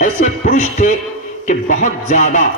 ایسے پروش تھے کہ بہت زیادہ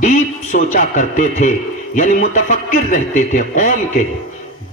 ڈیپ سوچا کرتے تھے، یعنی متفکر رہتے تھے قوم کے۔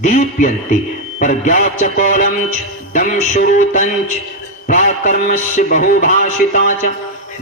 دیپینتی پرگیا چکولمچ دم شروتنچ پراکرمش بہو بھاشتاچ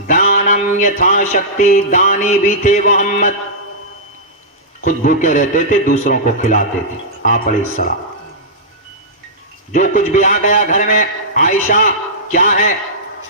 دانم یتھا شکتی، دانی بھی تھے محمد، خود بھوکے رہتے تھے، دوسروں کو کھلاتے تھے۔ آپ علیہ السلام جو کچھ بھی آ گیا گھر میں، عائشہ کیا ہے؟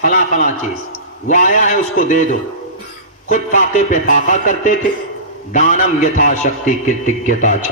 فلاں فلاں چیز، وہ آیا ہے اس کو دے دو، خود فاقے پہ فاقہ کرتے تھے۔ دانم یتھا شکتی کرتگیتا چ۔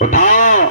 اٹھاؤ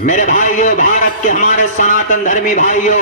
میرے بھائیوں، بھارت کے ہمارے سناتن دھرمی بھائیوں،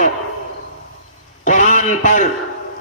قرآن پر،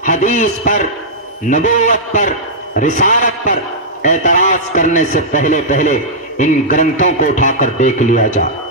حدیث پر، نبوت پر، رسالت پر اعتراض کرنے سے پہلے ان گرنتھوں کو اٹھا کر دیکھ لیا جائے۔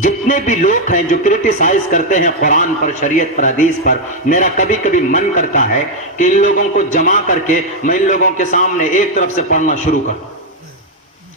جتنے بھی لوگ ہیں جو کرٹیسائز کرتے ہیں قرآن پر، شریعت پر، حدیث پر، میرا کبھی کبھی من کرتا ہے کہ ان لوگوں کو جمع کر کے میں ان لوگوں کے سامنے ایک طرف سے پڑھنا شروع کروں،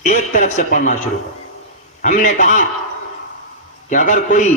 ایک طرف سے پڑھنا شروع کروں۔ ہم نے کہا کہ اگر کوئی،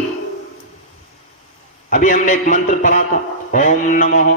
ابھی ہم نے ایک منتر پڑھا تھا، اوم نمو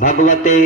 بھگوتے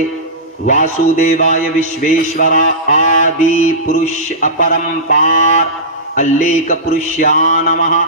واسودیوائے وشویشورا آدی پروش اپرمپار اللیک پروشیا نمہ۔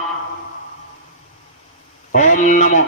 اوم نمو،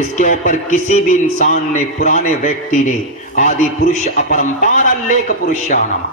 اس کے اوپر کسی بھی انسان نے، پرانے ویکتی نے، آدی پروش اپرمپار اللیک پروشیا نمہ۔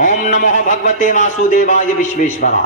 اوم نمو بھگوتے واسودیوائے وشویشورا،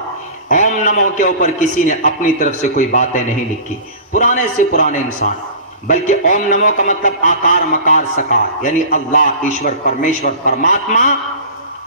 اوم نمو کے اوپر کسی نے اپنی طرف سے کوئی باتیں نہیں لکھی، پرانے سے پرانے انسان، بلکہ اوم نمو کا مطلب آکار مکار سکار، یعنی اللہ، ایشور، پرمیشور، پرماتما،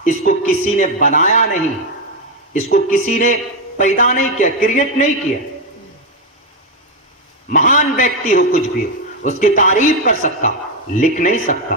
اس کو کسی نے بنایا نہیں، اس کو کسی نے پیدا نہیں کیا، کریٹ نہیں کیا۔ مہان ویکتی ہو کچھ بھی ہو، اس کی تعریف کر سکتا، لکھ نہیں سکتا۔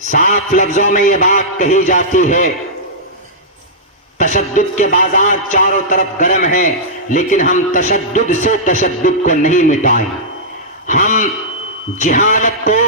صاف لفظوں میں یہ بات کہی جاتی ہے، تشدد کے بازار چاروں طرف گرم ہیں، لیکن ہم تشدد سے تشدد کو نہیں مٹائیں۔ ہم جہالت کو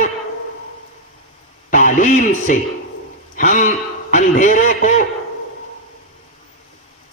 تعلیم سے، ہم اندھیرے کو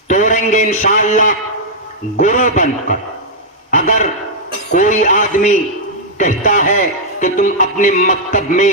توڑیں گے انشاءاللہ گرو بن کر۔ اگر کوئی آدمی کہتا ہے کہ تم اپنے مکتب میں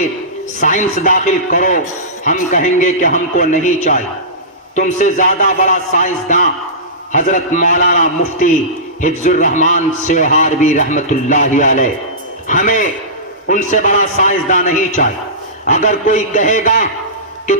سائنس داخل کرو، ہم کہیں گے کہ ہم کو نہیں چاہیے۔ تم سے زیادہ بڑا سائنسداں حضرت مولانا مفتی حفظ الرحمان سیوہاروی رحمت اللہ علیہ، ہمیں ان سے بڑا سائنسداں نہیں چاہیے۔ اگر کوئی کہے گا کہ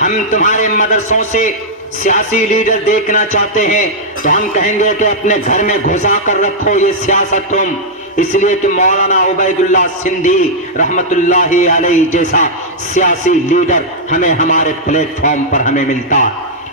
ہم تمہارے مدرسوں سے سیاسی لیڈر دیکھنا چاہتے ہیں، تو ہم کہیں گے کہ اپنے گھر میں گھسا کر رکھو یہ سیاست تم، اس لیے کہ مولانا عبید اللہ سندھی رحمت اللہ علیہ جیسا سیاسی لیڈر ہمیں ہمارے پلیٹ فارم پر ہمیں ملتا۔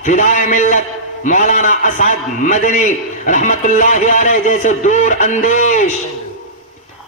فدائے ملت مولانا اسعد مدنی رحمت اللہ علیہ جیسے دور اندیش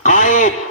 قائد،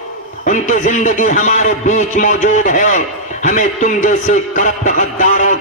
ان کی زندگی ہمارے بیچ موجود ہے۔ ہمیں تم جیسے کرپٹ غداروں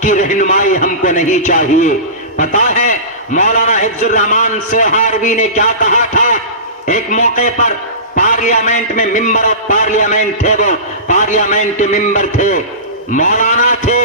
کی رہنمائی ہم کو نہیں چاہیے۔ پتا ہے مولانا حفظ الرحمان سیوہاروی نے کیا کہا تھا؟ ایک موقع پر پارلیمنٹ میں ممبر آف پارلیمنٹ تھے، وہ پارلیمنٹ کے ممبر تھے، مولانا تھے،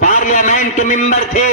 پارلیمنٹ کے ممبر تھے۔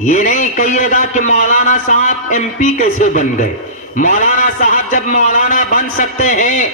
یہ نہیں کہیے گا کہ مولانا صاحب ایم پی کیسے بن گئے۔ مولانا صاحب جب مولانا بن سکتے ہیں،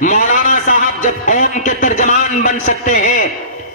مولانا صاحب جب قوم کے ترجمان بن سکتے ہیں،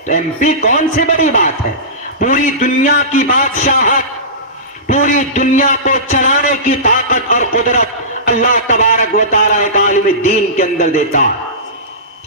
تو ایم پی کون سی بڑی بات ہے؟ پوری دنیا کی بادشاہت، پوری دنیا کو چلانے کی طاقت اور قدرت اللہ تبارک و تعالیٰ ایک عالم دین کے اندر دیتا۔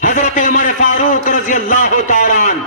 حضرت عمر فاروق رضی اللہ تعالیٰ عنہ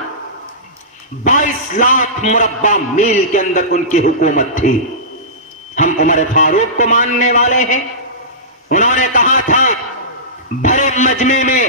22 لاکھ مربع میل کے اندر ان کی حکومت تھی۔ ہم عمر فاروق کو ماننے والے ہیں۔ انہوں نے کہا تھا بھرے مجمع میں،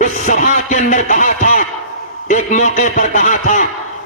اس سبھا کے اندر کہا تھا، ایک موقع پر کہا تھا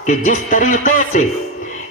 کہ جس طریقے سے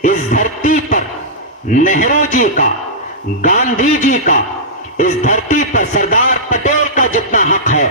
اس دھرتی پر نہرو جی کا، گاندھی جی کا، اس دھرتی پر سردار پٹیل کا جتنا حق ہے،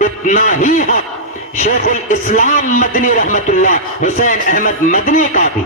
اتنا ہی حق شیخ الاسلام مدنی رحمت اللہ حسین احمد مدنی کا بھی،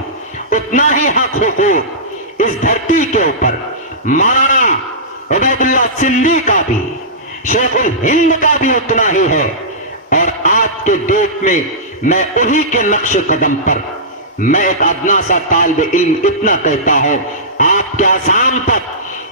اتنا ہی حق حقوق اس دھرتی کے اوپر مولانا عبید اللہ سندھی کا بھی، شیخ الہند کا بھی اتنا ہی ہے۔ اور آج کے ڈیٹ میں میں انہی کے نقش قدم پر میں ایک ادنا سا طالب علم اتنا کہتا ہوں، آپ کے آسام پر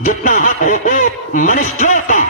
جتنا حق حقوق منسٹروں کا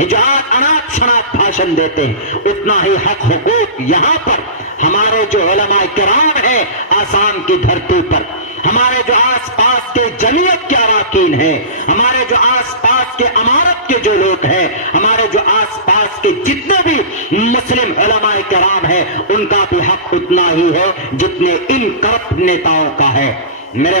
جو اناپ شناپ بھاشن دیتے ہیں، اتنا ہی حق حقوق یہاں پر ہمارے جو علماء کرام ہیں آسام کی دھرتی پر، ہمارے جو آس پاس کے جمعیت کے اراکین ہیں، ہمارے جو آس پاس کے امارت کے جو لوگ ہیں، ہمارے جو آس پاس کے جتنے بھی مسلم علماء کرام ہیں، ان کا بھی حق اتنا ہی ہے جتنے ان کرپٹ نیتاؤں کا ہے۔ میرے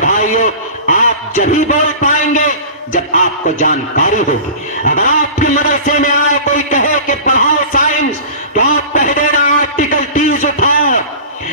بھائیوں، آپ جب ہی بول پائیں گے جب آپ کو جانکاری ہوگی۔ اگر آپ کے مدرسے میں آئے کوئی کہے کہ پڑھاؤ سائنس، تو آپ کہہ دینا آرٹیکل 30 اٹھاؤ۔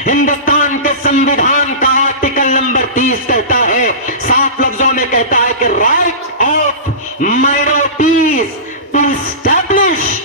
ہندوستان کے سمویدھان کا آرٹیکل نمبر 30 کہتا ہے، صاف لفظوں میں کہتا ہے کہ right of minorities to establish,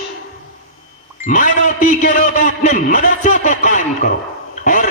minority کے لوگ اپنے مدرسے کو قائم کرو، اور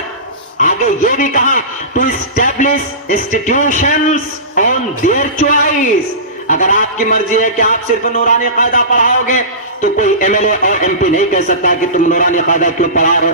آگے یہ بھی کہا to establish institutions on their choice. اگر آپ کی مرضی ہے کہ آپ صرف نورانی قاعدہ پڑھاؤ گے تو کوئی ایم ایل اے اور ایم پی نہیں کہہ سکتا کہ تم نورانی قاعدہ کیوں پڑھا رہے ہو۔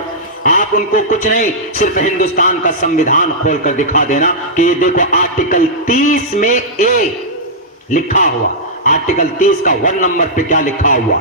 آپ ان کو کچھ نہیں، صرف ہندوستان کا سمویدھان کھول کر دکھا دینا کہ یہ دیکھو آرٹیکل 30 میں اے لکھا ہوا، آرٹیکل 30 کا 1 نمبر پہ کیا لکھا ہوا۔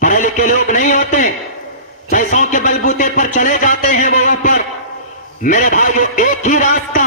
پڑھے لکھے لوگ نہیں ہوتے، پیسوں کے بلبوتے پر چلے جاتے ہیں وہ اوپر۔ میرے بھائیو، ایک ہی راستہ،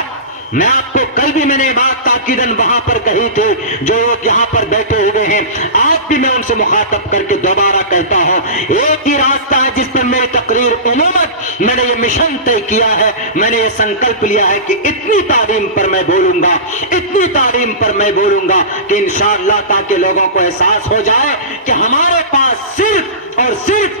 میں آپ کو کل بھی میں نے بات تاکیداً وہاں پر کہی تھی، جو لوگ یہاں پر بیٹھے ہوئے ہیں آج بھی میں ان سے مخاطب کر کے دوبارہ کہتا ہوں، ایک ہی راستہ ہے جس پر میری تقریر عموماً میں نے یہ مشن طے کیا ہے، میں نے یہ سنکلپ لیا ہے کہ اتنی تعلیم پر میں بولوں گا، اتنی تعلیم پر میں بولوں گا کہ انشاءاللہ تاکہ لوگوں کو احساس ہو جائے کہ ہمارے پاس صرف اور صرف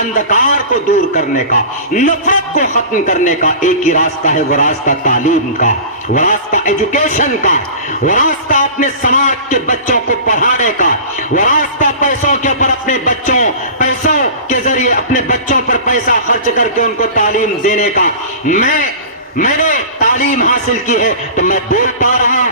اندھکار کو دور کرنے کا، نفرت کو ختم کرنے کا ایک ہی راستہ ہے، وہ راستہ تعلیم کا، وہ راستہ ایجوکیشن کا، وہ راستہ اپنے سماج کے بچوں کو پڑھانے کا، وہ راستہ پیسوں کے اوپر اپنے بچوں، پیسوں کے ذریعے اپنے بچوں پر پیسہ خرچ کر کے ان کو تعلیم دینے کا۔ میں نے تعلیم حاصل کی ہے تو میں بول پا رہا ہوں،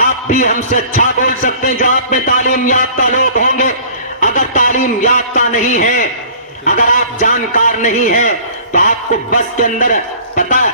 آپ بھی ہم سے اچھا بول سکتے ہیں جو آپ میں تعلیم یافتہ لوگ ہوں گے۔ اگر تعلیم یافتہ نہیں ہے، اگر آپ جانکار نہیں ہیں، تو آپ کو بس کے اندر پتہ ہے،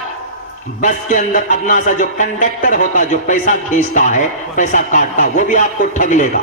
بس کے اندر اپنا سا جو کنڈکٹر ہوتا جو پیسہ کھینچتا ہے، پیسہ کاٹتا، وہ بھی آپ کو ٹھگ لے گا۔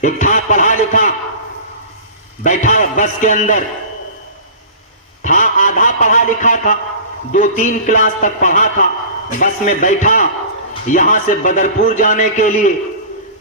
ایک تھا پڑھا لکھا، بیٹھا بس کے اندر تھا، آدھا پڑھا لکھا تھا، 2-3 کلاس تک پڑھا تھا، بس میں بیٹھا یہاں سے بدرپور جانے کے لیے،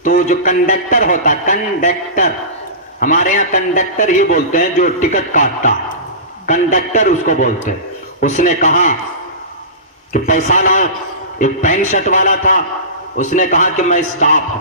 تو جو کنڈکٹر ہوتا، کنڈکٹر ہمارے یہاں کنڈکٹر ہی بولتے ہیں جو ٹکٹ کاٹتا، کنڈکٹر اس کو بولتے ہیں۔ اس نے کہا کہ پیسہ لاؤ، ایک پینٹ شرٹ والا تھا، اس نے کہا کہ میں اسٹاف ہوں،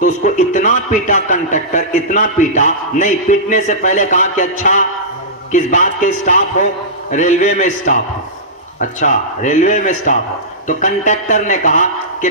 تو اس کو اتنا پیٹا کنڈکٹر، اتنا پیٹا، نہیں پیٹنے سے پہلے کہا کہ اچھا کس بات کے اسٹاف ہو؟ ریلوے میں اسٹاف ہو۔ اچھا ریلوے میں اسٹاف ہو، تو کنڈکٹر نے کہا کہ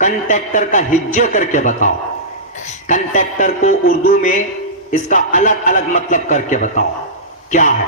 کنڈکٹر کا ہجے کر کے بتاؤ، کنڈکٹر کو اردو میں اس کا الگ الگ مطلب کر کے بتاؤ کیا ہے۔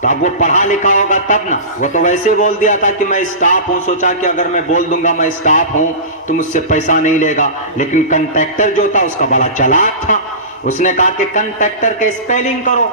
تو اب وہ پڑھا لکھا ہوگا تب نا، وہ تو ویسے بول دیا تھا کہ میں اسٹاف ہوں، سوچا کہ اگر میں بول دوں گا میں اسٹاف ہوں تو مجھ سے پیسہ نہیں لے گا، لیکن کنڈکٹر جو تھا اس کا بڑا چلاک تھا، اس نے کہا کہ کنڈکٹر کے اسپیلنگ کرو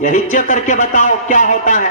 یا ہجے کر کے بتاؤ کیا ہوتا ہے۔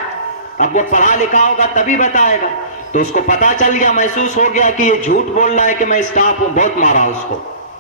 اب وہ پڑھا لکھا ہوگا تبھی بتائے گا، تو اس کو پتا چل گیا، محسوس ہو گیا کہ یہ جھوٹ بول رہا ہے کہ میں اسٹاف ہوں، بہت مارا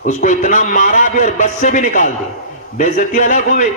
اس کو اتنا مارا بھی اور بس سے بھی نکال دی، بے عزتی الگ ہوئی۔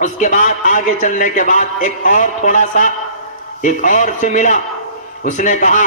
اس کے بعد آگے چلنے کے بعد ایک اور سے ملا، اس نے کہا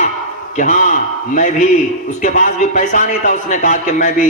کہ ہاں میں بھی، اس کے پاس بھی پیسہ نہیں تھا، اس نے کہا کہ میں بھی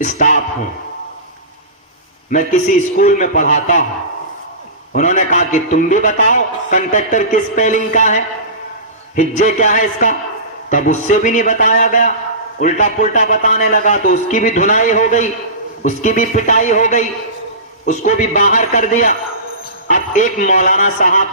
اسٹاف ہوں، میں کسی اسکول میں پڑھاتا ہوں۔ انہوں نے کہا کہ تم بھی بتاؤ کنڈکٹر کی اسپیلنگ کیا ہے، ہجے کیا ہے اس کا، تب اس سے بھی نہیں بتایا گیا، الٹا پلٹا بتانے لگا، تو اس کی بھی دھنائی ہو گئی، اس کی بھی پٹائی ہو گئی۔ اس کو بھی باہر کر دیا. اب ایک مولانا صاحب,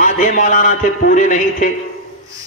آدھے مولانا تھے, پورے نہیں تھے,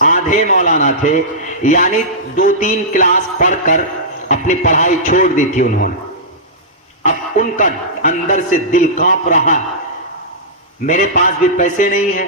آدھے مولانا تھے, یعنی 2-3 کلاس پڑھ کر اپنی پڑھائی چھوڑ دی تھی انہوں نے. اب ان کا اندر سے دل کانپ رہا, میرے پاس بھی پیسے نہیں ہیں,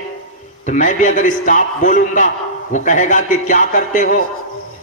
تو میں بھی اگر اسٹاف بولوں گا وہ کہے گا کہ کیا کرتے ہو,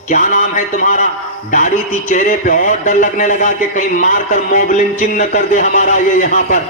کیا نام ہے تمہارا. داڑھی تھی چہرے پہ, اور ڈر لگنے لگا کہ کہیں مار کر موب لنچنگ نہ کر دے ہمارا یہ یہاں پر.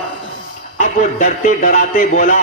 اب وہ ڈرتے ڈراتے بولا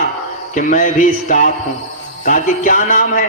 کہ میں بھی اسٹاف ہوں. کہا کہ کیا نام ہے,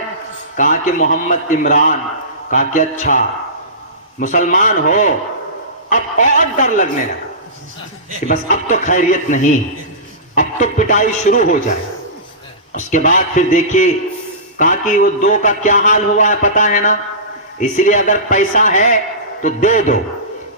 کہا کہ محمد عمران. کہا کہ اچھا مسلمان ہو. اب اور ڈر لگنے لگا کہ بس اب تو خیریت نہیں, اب تو پٹائی شروع ہو جائے. اس کے بعد پھر دیکھیے, کہا کہ وہ 2 کا کیا حال ہوا ہے پتا ہے نا, اس لیے اگر پیسہ ہے تو دے دو,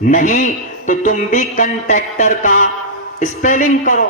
نہیں تو تم بھی کنٹیکٹر کا اسپیلنگ کرو,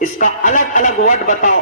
اس کا الگ الگ ورڈ بتاؤ,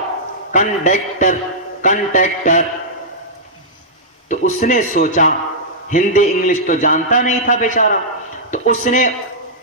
کنڈکٹر, کنٹیکٹر. تو اس نے سوچا, ہندی انگلش تو جانتا نہیں تھا بیچارہ, تو اس نے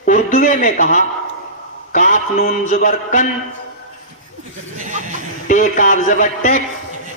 اردوے میں کہا کاف نون زبر کن, ٹے کاف زبر ٹیک,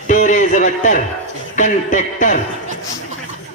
ٹیرے زبر ٹر, کنٹیکٹر.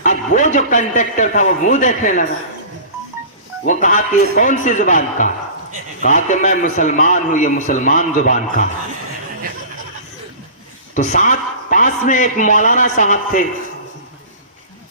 اب وہ جو کنٹیکٹر تھا وہ منہ دیکھنے لگا. وہ کہا کہ یہ کون سی زبان کا, کہا کہ میں مسلمان ہوں, یہ مسلمان زبان کا. تو ساتھ پاس میں ایک مولانا صاحب تھے,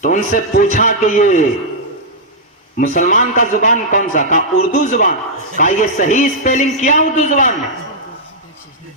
تو ان سے پوچھا کہ یہ مسلمان کا زبان کون سا, کہا اردو زبان. کہا یہ صحیح اسپیلنگ کیا اردو زبان میں.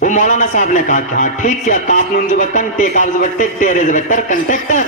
وہ مولانا صاحب نے کہا کہ ہاں ٹھیک کیا, کاف نون زبر کن, ٹے کاف زبر ٹیک, ٹیرے زبر ٹر, کنٹیکٹر.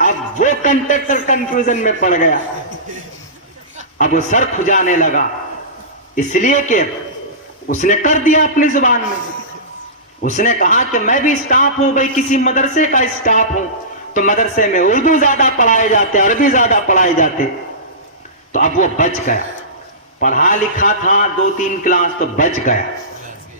اب وہ کنٹیکٹر کنفیوژن میں پڑ گیا. اب وہ سر کھجانے لگا, اس لیے کہ اس نے کر دیا اپنی زبان میں. اس نے کہا کہ میں بھی اسٹاف ہوں, بھائی کسی مدرسے کا اسٹاف ہوں, تو مدرسے میں اردو زیادہ پڑھائے جاتے, عربی زیادہ پڑھائے جاتے. تو اب وہ بچ گیا, پڑھا لکھا تھا 2-3 کلاس تو بچ گیا,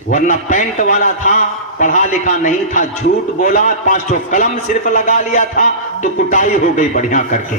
ورنہ پینٹ والا تھا, پڑھا لکھا نہیں تھا, جھوٹ بولا, 5 قلم صرف لگا لیا تھا تو کٹائی ہو گئی بڑھیا کر کے.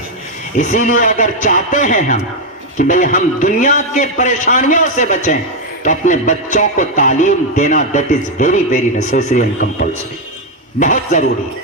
اسی لیے اگر چاہتے ہیں ہم کہ بھئی ہم دنیا کے پریشانیوں سے بچیں, تو اپنے بچوں کو تعلیم دینا that is very very necessary and compulsory, بہت ضروری ہے.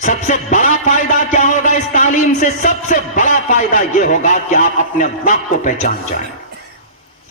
سب سے بڑا فائدہ کیا ہوگا اس تعلیم سے؟ سب سے بڑا فائدہ یہ ہوگا کہ آپ اپنے اللہ کو پہچان جائیں,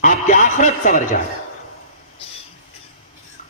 آپ کی آخرت سنور جائے.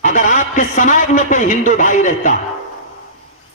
اگر آپ کے سماج میں کوئی ہندو بھائی رہتا,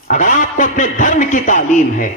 اگر آپ کو اپنے دھرم کی تعلیم ہے,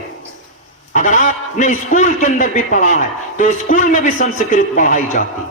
اگر آپ نے اسکول کے اندر بھی پڑھا ہے تو اسکول میں بھی سنسکرت پڑھائی جاتی,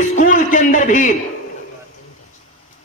اسکول کے اندر بھی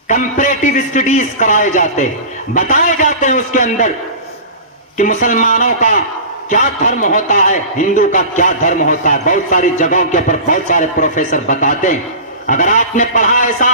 کمپیریٹیو اسٹڈیز کرائے جاتے, بتائے جاتے ہیں اس کے اندر کہ مسلمانوں کا کیا دھرم ہوتا ہے, ہندو کا کیا دھرم ہوتا ہے. بہت ساری جگہوں کے اوپر بہت سارے پروفیسر بتاتے ہیں. اگر آپ نے پڑھا ایسا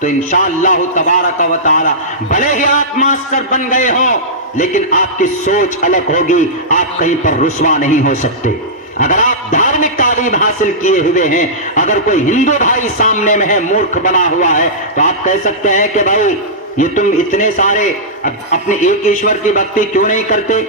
تو انشاءاللہ تبارک و تعالی بھلے ہی آپ ماسٹر بن گئے ہوں, لیکن آپ کی سوچ الگ ہوگی, آپ کہیں پر رسوا نہیں ہو سکتے. اگر آپ دھارمک تعلیم حاصل کیے ہوئے ہیں, اگر کوئی ہندو بھائی سامنے میں ہے, مورکھ بنا ہوا ہے, تو آپ کہہ سکتے ہیں کہ بھائی یہ تم اتنے سارے اپنے ایک ایشور کی بھکتی کیوں نہیں کرتے.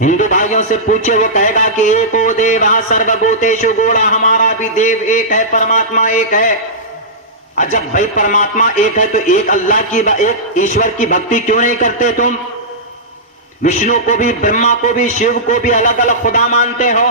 ہندو بھائیوں سے پوچھے, وہ کہے گا کہ ایکو دیوا سرو بھوتیشو گوڑا, ہمارا بھی دیو ایک ہے, پرماتما ایک ہے. جب بھائی پرماتما ایک ہے تو ایک اللہ کی, ایک ایشور کی بھکتی کیوں نہیں کرتے تم؟ وشنو کو بھی, برہما کو بھی, شیو کو بھی الگ الگ خدا مانتے ہو.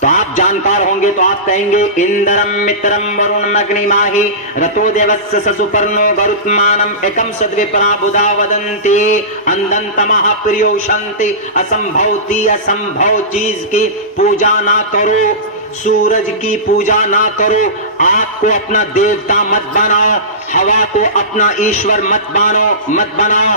تو آپ جانکار ہوں گے تو آپ کہیں گے اندرم مترم ورن مگنی ماہی رتو دیوس سسپرنو گرتمانم ایکم سدوپرا بدھا ودنتی اندنتمہ پریوشنتی. اسمبھوتی اسمبھو چیز کی پوجا نہ کرو, سورج کی پوجا نہ کرو, آپ کو اپنا دیوتا مت بناؤ, ہوا کو اپنا ایشور مت بناؤ,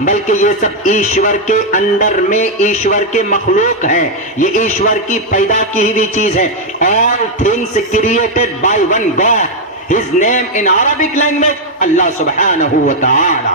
بلکہ یہ سب ایشور کے انڈر میں ایشور کے مخلوق ہیں, یہ ایشور کی پیدا کی ہوئی چیز ہے. All things created by one God, His name in Arabic language اللہ سبحانہ و تعالی.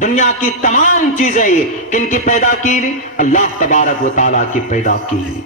دنیا کی تمام چیزیں یہ کن کی پیدا کی ہوئی؟ اللہ تبارک و تعالی کی پیدا کی ہوئی.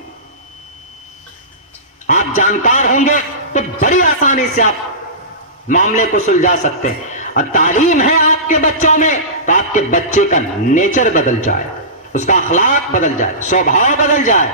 آپ جانکار ہوں گے تو بڑی آسانی سے آپ معاملے کو سلجھا سکتے ہیں. اور تعلیم ہے آپ کے بچوں میں تو آپ کے بچے کا نیچر بدل جائے, اس کا اخلاق بدل جائے, سوبھاؤ بدل جائے.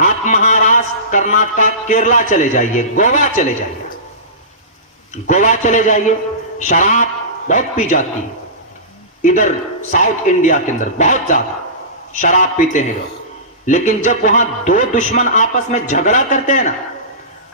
آپ مہاراشٹر، کرناٹک، کیرلا چلے جائیے، گوا چلے جائیے، گوا چلے جائیے، شراب بہت پی جاتی ہے، ادھر ساؤتھ انڈیا کے اندر بہت زیادہ شراب پیتے ہیں لوگ، لیکن جب وہاں دو دشمن آپس میں جھگڑا کرتے ہیں نا،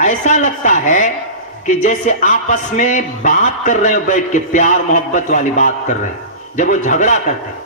ایسا لگتا ہے کہ جیسے آپس میں بات کر رہے ہو، بیٹھ کے پیار محبت والی بات کر رہے ہیں۔ جب وہ جھگڑا کرتے ہیں،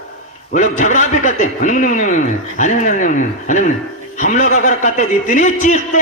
وہ لوگ جھگڑا بھی کرتے ہیں، ہم لوگ اگر کہتے ہیں اتنی چیختے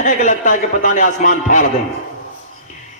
ہیں کہ لگتا ہے کہ پتہ نہیں آسمان پھاڑ دیں گے۔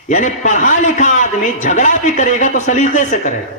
یعنی پڑھا لکھا آدمی جھگڑا بھی کرے گا تو سلیقے سے کرے گا،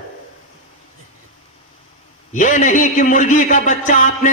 یہ نہیں کہ مرغی کا بچہ آپ نے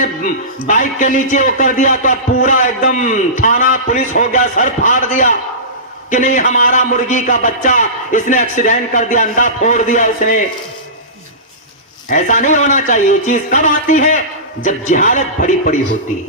بائک کے نیچے وہ کر دیا تو اب پورا ایک دم تھانہ پولیس ہو گیا، سر پھاڑ دیا کہ نہیں ہمارا مرغی کا بچہ، اس نے ایکسیڈنٹ کر دیا، انڈا پھوڑ دیا اس نے۔ ایسا نہیں ہونا چاہیے۔ یہ چیز کب آتی ہے؟ جب جہالت بڑی پڑی ہوتی ہے۔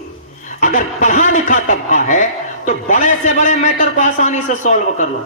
اگر پڑھا لکھا طبقہ ہے تو بڑے سے بڑے میٹر کو آسانی سے سولو کر لو۔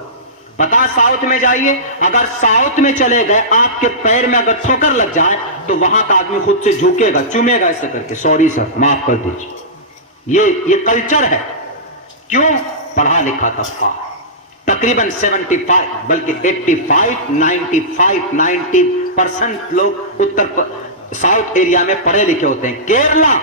بتا ساؤتھ میں جائیے، اگر ساؤتھ میں چلے گئے، آپ کے پیر میں اگر ٹھوکر لگ جائے تو وہاں کا آدمی خود سے جھکے گا، چومے گا ایسے کر کے، سوری سر، معاف کر دیجیے۔ یہ کلچر ہے۔ کیوں؟ پڑھا لکھا طبقہ تقریباً 75 بلکہ 85 90% لوگ ساؤتھ ایریا میں پڑھے لکھے ہوتے ہیں۔ کیرلا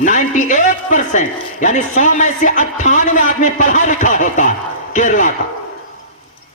98%، یعنی 100 میں سے 98 آدمی پڑھا لکھا ہوتا ہے کیرلا کا۔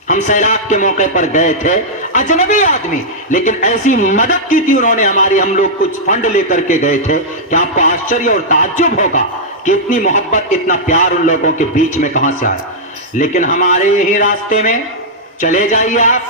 ہم سیلاب کے موقع پر گئے تھے، اجنبی آدمی، لیکن ایسی مدد کی تھی انہوں نے ہماری، ہم لوگ کچھ فنڈ لے کر کے گئے تھے کہ آپ کو آشچర్య اور تعجب ہوگا کہ اتنی محبت، اتنا پیار ان لوگوں کے بیچ میں کہاں سے آیا۔ لیکن ہمارے یہی راستے میں چلے جائیے آپ،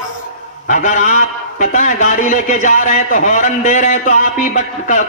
اگر آپ پتہ ہے گاڑی لے کے جا رہے ہیں تو ہارن دے رہے ہیں تو آپ ہی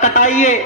کٹائیے،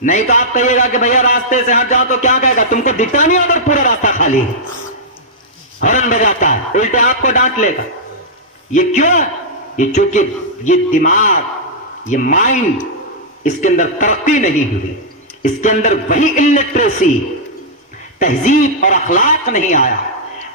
نہیں تو آپ کہیے گا کہ بھیا راستے سے ہٹ جاؤ، تو کیا کہے گا؟ تم کو دکھتا نہیں اگر پورا راستہ خالی ہے، ہارن بجاتا ہے، الٹے آپ کو ڈانٹ لے گا۔ یہ کیوں؟ یہ چونکہ یہ دماغ، یہ مائنڈ، اس کے اندر ترقی نہیں ہوئی، اس کے اندر وہی الٹریسی، تہذیب اور اخلاق نہیں آیا۔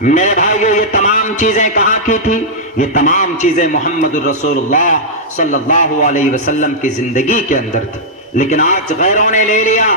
میرے بھائیو، یہ تمام چیزیں کہاں کی تھی؟ یہ تمام چیزیں محمد الرسول اللہ صلی اللہ علیہ وسلم کی زندگی کے اندر تھی، لیکن آج غیروں نے لے لیا۔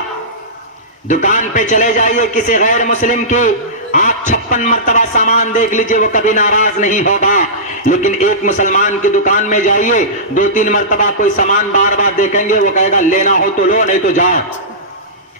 دکان پہ چلے جائیے کسی غیر مسلم کی، آپ 56 مرتبہ سامان دیکھ لیجئے، وہ کبھی ناراض نہیں ہوگا، لیکن ایک مسلمان کی دکان میں جائیے، 2-3 مرتبہ کوئی سامان بار بار دیکھیں گے، وہ کہے گا لینا ہو تو لو، نہیں تو جاؤ۔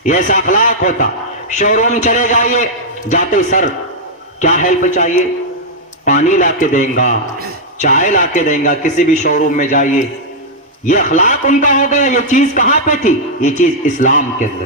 یہ ایسا اخلاق ہوتا۔ شو روم چلے جائیے، جاتے سر کیا ہیلپ چاہیے؟ پانی لا کے دیں گا، چائے لا کے دیں گا۔ کسی بھی شو روم میں جائیے، یہ اخلاق ان کا ہو گیا۔ یہ چیز کہاں پہ تھی؟ یہ چیز اسلام کے اندر،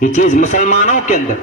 یہ چیز مسلمانوں کے اندر۔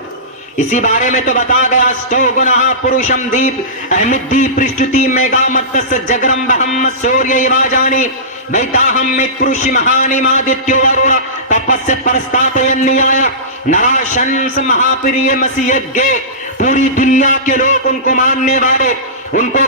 اسی بارے میں تو بتا گیا، ستو گناہ پروشم دیپ احمد دی پرشتتی میگا متس جگرم بہم سوریہ ایواجانی ویتاہم مت پروشی مہانی مادتیو ورور تپس پرستات ینیایا نراشنس مہاپریہ مسیحت گے۔ پوری دنیا کے لوگ ان کو ماننے والے، ان کو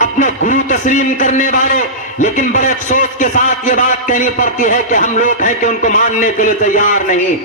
اپنا گرو تسلیم کرنے والے، لیکن بڑے افسوس کے ساتھ یہ بات کہنی پڑتی ہے کہ ہم لوگ ہیں کہ ان کو ماننے کے لیے تیار نہیں۔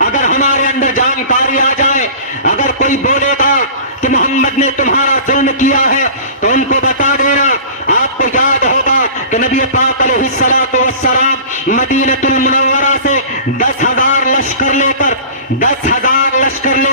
اگر ہمارے اندر جانکاری آ جائے، اگر کوئی بولے گا کہ محمد نے تمہارا ظلم کیا ہے، تو ان کو بتا دینا۔ آپ کو یاد ہوگا کہ نبی پاک علیہ الصلوۃ والسلام مدینۃ المنورہ سے 10,000 لشکر لے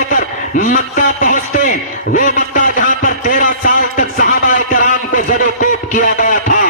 کر مکہ پہنچتے ہیں۔ وہ مکہ جہاں پر 13 سال تک صحابہ کرام کو زد و کوب کیا گیا تھا،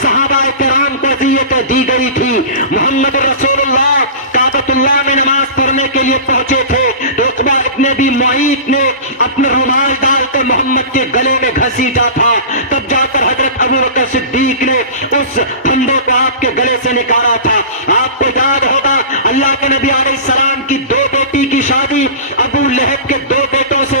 صحابہ کرام کو اذیتیں دی گئی تھی۔ محمد رسول اللہ کعبۃ اللہ میں نماز پڑھنے کے لیے پہنچے تھے تو عقبہ ابن ابی معیط نے اپنا رومال ڈال کر محمد کے گلے میں گھسیٹا تھا، تب جا کر حضرت ابوبکر صدیق نے اس پھندے کو آپ کے گلے سے نکالا تھا۔ آپ کو یاد ہوگا اللہ کے نبی علیہ السلام کی 2 بیٹی کی شادی ابو لہب کے 2 بیٹوں سے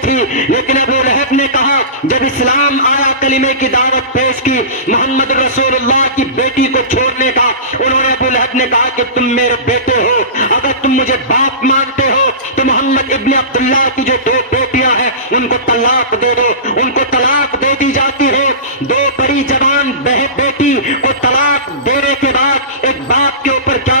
تھی، لیکن ابو لہب نے کہا، جب اسلام آیا کلمے کی دعوت پیش کی محمد رسول اللہ کی بیٹی کو چھوڑنے کا، انہوں نے ابو لہب نے کہا کہ تم میرے بیٹے ہو، اگر تم مجھے باپ مانتے ہو تو محمد ابن عبداللہ کی جو 2 بیٹیاں ہیں ان کو طلاق دے دو۔ ان کو طلاق دے دی جاتی ہے۔ 2 بڑی جوان بیٹی کو طلاق دینے کے بعد ایک باپ کے اوپر کیا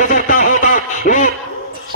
گزرتا ہوگا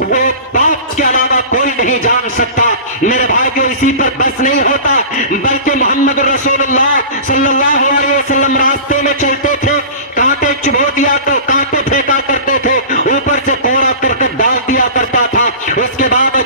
وہ باپ کے علاوہ کوئی نہیں جان سکتا۔ میرے بھائیو، اسی پر بس نہیں ہوتا، بلکہ محمد رسول اللہ صلی اللہ علیہ وسلم راستے میں چلتے تھے، کانٹے چبھو دیا تو کانٹے پھینکا کرتے تھے، اوپر سے کوڑا کرکٹ ڈال دیا کرتا تھا۔ اس کے بعد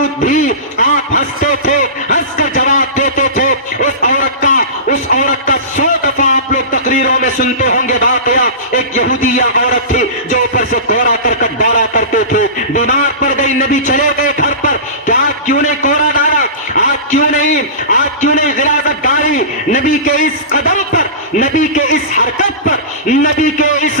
تقریروں میں سنتے ہوں گے واقعہ، ایک یہودیہ عورت تھی جو اوپر سے کوڑا کرکٹ ڈالا کرتے تھے، بیمار پڑ گئی، نبی چلے گئے گھر پر کہ آج کیوں نہیں کوڑا ڈالا، آج کیوں نہیں غلاظت ڈالی، نبی کے اس قدم پر، نبی کے اس حرکت پر، نبی کے اس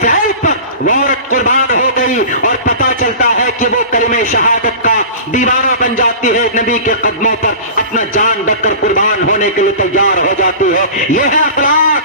فعل پر وہ عورت قربان ہو گئی، اور پتہ چلتا ہے کہ وہ کلمہ شہادت کا دیوانہ بن جاتی ہے، نبی کے قدموں پر اپنا جان رکھ کر قربان ہونے کے لیے تیار ہو جاتی ہے۔ یہ ہے اخلاق۔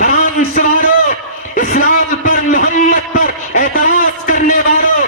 فرانس والوں، اسلام پر، محمد پر اعتراض کرنے والوں،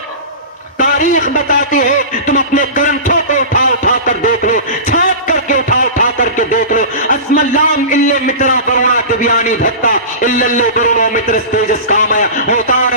تاریخ بتاتی ہے، تم اپنے گرنتھوں کو اٹھا کر دیکھ لو، چھاپ کر کے اٹھا کر کے دیکھ لو، اسم اللام اللہ مترا کرونا تبیانی دھتا اللہ کرونو متر تیجس کامیا ہوتار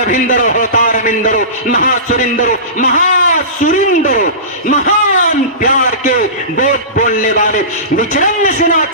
مندرو مہاسرندرو مہان پیار کے بولنے والے وچرن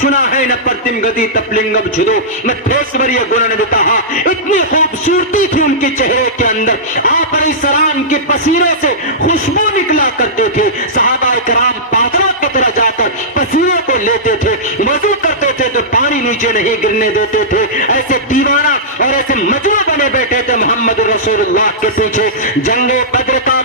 چنا ہے نہ پرتم گتی تپلنگم چھدو میں تھیسوریہ گنن بتاہا۔ اتنی خوبصورتی تھی ان کے چہرے کے اندر، آپ علیہ السلام کے پسینے سے خوشبو نکلا کرتے تھے، صحابہ کرام پادروں کی طرح جا کر پسینے کو لیتے تھے، وضو کرتے تھے تو پانی نیچے نہیں گرنے دیتے تھے، ایسے دیوانہ اور ایسے مجنون بنے بیٹھے تھے محمد رسول اللہ کے پیچھے۔ جنگ بدر کا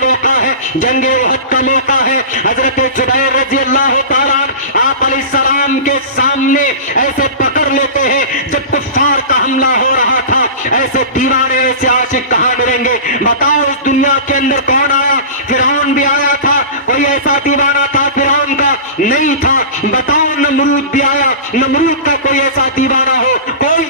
موقع ہے، جنگ احد کا موقع ہے، حضرت زبیر رضی اللہ تعالیٰ آپ علیہ السلام کے سامنے ایسے پکڑ لیتے ہیں، جب کفار کا حملہ ہو رہا تھا، ایسے دیوانے ایسے عاشق کہاں ملیں گے؟ بتاؤ اس دنیا کے اندر کون آیا؟ فرعون بھی آیا تھا، کوئی ایسا دیوانہ تھا فرعون کا؟ نہیں تھا۔ بتاؤ نمرود بھی آیا، نمرود کا کوئی ایسا دیوانہ ہو؟ کوئی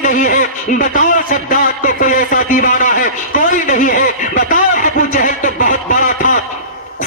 نہیں ہے۔ بتاؤ شداد کو کوئی ایسا دیوانہ ہے؟ کوئی نہیں ہے۔ بتاؤ ابو جہل تو بہت بڑا تھا،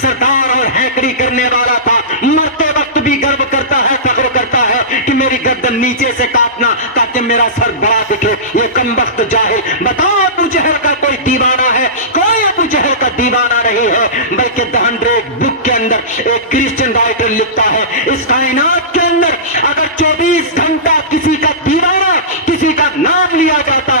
سردار اور ہیکڑی کرنے والا تھا، مرتے وقت بھی گرو کرتا ہے، فخر کرتا ہے کہ میری گردن نیچے سے کاٹنا تاکہ میرا سر بڑا دکھے، یہ کم وقت جاہل۔ بتاؤ ابو جہل کا کوئی دیوانہ ہے؟ کوئی ابو جہل کا دیوانہ نہیں ہے، بلکہ The 100 بک کے اندر ایک کرسچن رائٹر لکھتا ہے، اس کائنات کے اندر اگر 24 گھنٹہ کسی کا دیوانہ، کسی کا نام لیا جاتا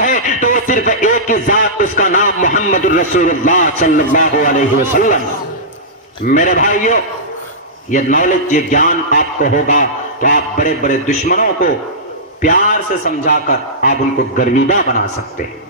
ہے تو وہ صرف ایک ہی ذات، اس کا نام محمد الرسول اللہ صلی اللہ علیہ وسلم۔ میرے بھائیوں، یہ نالج، یہ گیان آپ کو ہوگا تو آپ بڑے بڑے دشمنوں کو پیار سے سمجھا کر آپ ان کو گرمیدہ بنا سکتے ہیں،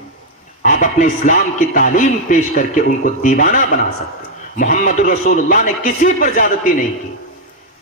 آپ اپنے اسلام کی تعلیم پیش کر کے ان کو دیوانہ بنا سکتے ہیں۔ محمد الرسول اللہ نے کسی پر زیادتی نہیں کی۔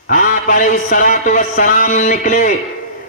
آپ علیہ السلام نکلے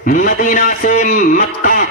مدینہ سے مکہ،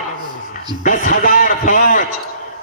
10,000 فوج،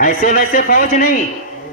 ایسے ویسے فوج نہیں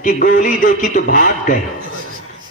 کہ گولی دیکھی تو بھاگ گئے۔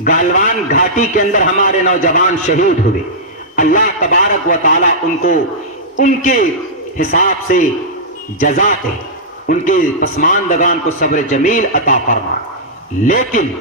گالوان گھاٹی کے اندر ہمارے نوجوان شہید ہوئے، اللہ تبارک و تعالی ان کو ان کے حساب سے جزا دے، ان کے پسماندگان کو صبر جمیل عطا فرما۔ لیکن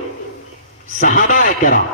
صحابہ کرام،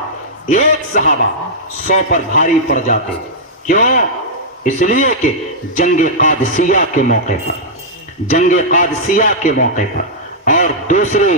ایک صحابہ 100 پر بھاری پڑ جاتے، کیوں؟ اس لیے کہ جنگ قادسیہ کے موقع پر اور دوسرے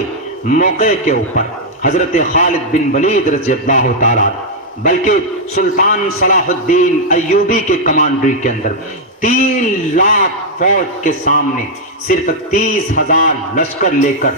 موقع کے اوپر حضرت خالد بن ولید رضی اللہ تعالیٰ، بلکہ سلطان صلاح الدین ایوبی کے کمانڈری کے اندر 3 لاکھ فوج کے سامنے صرف 30,000 لشکر لے کر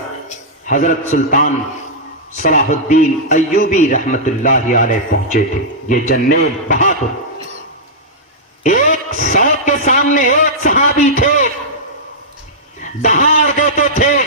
حضرت سلطان صلاح الدین ایوبی رحمت اللہ علیہ پہنچے تھے۔ یہ جنرل بہادر 100 کے سامنے ایک صحابی تھے، دہاڑ دیتے تھے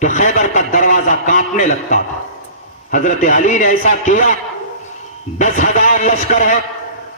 تو خیبر کا دروازہ کانپنے لگتا تھا۔ حضرت علی نے ایسا کیا، 10,000 لشکر ہے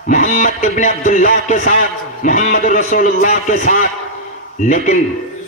محمد ابن عبداللہ کے ساتھ، محمد رسول اللہ کے ساتھ، لیکن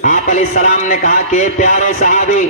آپ علیہ السلام نے کہا کہ اے پیارے صحابی،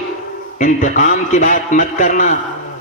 انتقام کی بات مت کرنا،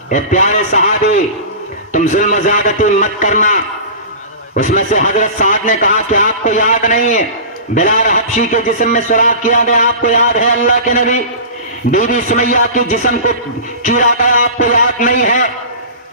اے پیارے صحابی تم ظلم و زیادتی مت کرنا۔ اس میں سے حضرت سعد نے کہا کہ آپ کو یاد نہیں ہے بلال حبشی کے جسم میں سوراخ کیا گیا، آپ کو یاد ہے اللہ کے نبی؟ بی بی سمیہ کے جسم کو چیرا گیا، آپ کو یاد نہیں ہے؟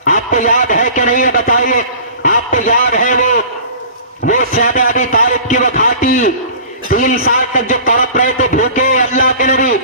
آپ کو یاد ہے کہ نہیں ہے بتائیے؟ آپ کو یاد ہے وہ شیب ابی طالب کی وہ گھاٹی 3 سال تک جو تڑپ رہے تھے بھوکے اللہ کے نبی؟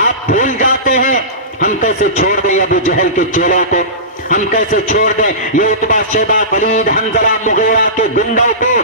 آپ بھول جاتے ہیں۔ ہم کیسے چھوڑ دیں ابو جہل کے چیلوں کو؟ ہم کیسے چھوڑ دیں یہ عتبہ شیبہ ولید حنظلہ مغیرہ کے گنڈوں کو؟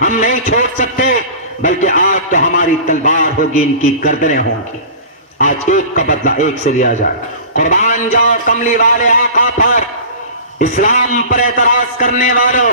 ہم نہیں چھوڑ سکتے، بلکہ آج تو ہماری تلوار ہوگی، ان کی گردنیں ہوں گی۔ آج ایک کا بدلہ ایک سے لیا جائے۔ قربان جاؤ کملی والے آقا پر، اسلام پر اعتراض کرنے والوں،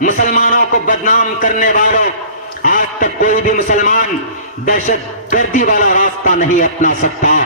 مسلمانوں کو بدنام کرنے والوں، آج تک کوئی بھی مسلمان دہشت گردی والا راستہ نہیں اپنا سکتا،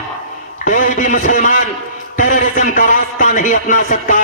کوئی بھی مسلمان ٹیررزم کا راستہ نہیں اپنا سکتا۔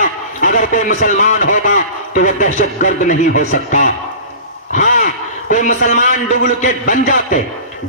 اگر کوئی مسلمان ہوگا تو وہ دہشت گرد نہیں ہو سکتا۔ ہاں، کوئی مسلمان ڈپلیکیٹ بن جاتے،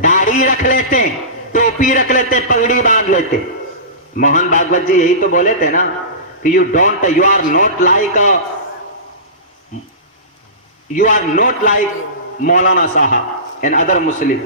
داڑھی رکھ لیتے، ٹوپی رکھ لیتے، پگڑی باندھ لیتے۔ موہن بھاگوت جی یہی تو بولے تھے نا کہ یو آر نوٹ لائک مولانا صاحب اینڈ ادر مسلم۔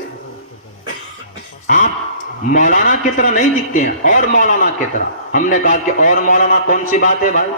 آپ مولانا کی طرح نہیں دکھتے ہیں، اور مولانا کی طرح۔ ہم نے کہا کہ اور مولانا کون سی بات ہے بھائی؟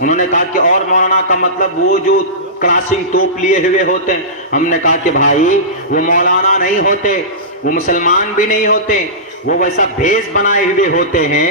انہوں نے کہا کہ اور مولانا کا مطلب وہ جو کراسنگ توپ لیے ہوئے ہوتے ہیں۔ ہم نے کہا کہ بھائی وہ مولانا نہیں ہوتے، وہ مسلمان بھی نہیں ہوتے، وہ ویسا بھیس بنائے ہوئے ہوتے ہیں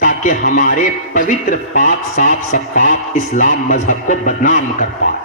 تاکہ ہمارے پوتر پاک صاف شفاف اسلام مذہب کو بدنام کر پائے،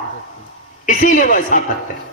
اسی لیے وہ ایسا کرتے ہیں۔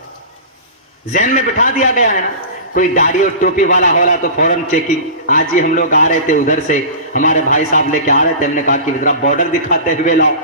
ذہن میں بٹھا دیا گیا ہے نا، کوئی داڑھی اور ٹوپی والا ہو تو فوراً چیکنگ۔ آج ہی ہم لوگ آ رہے تھے ادھر سے، ہمارے بھائی صاحب لے کے آ رہے تھے، ہم نے کہا کہ ذرا بارڈر دکھاتے ہوئے لاؤ،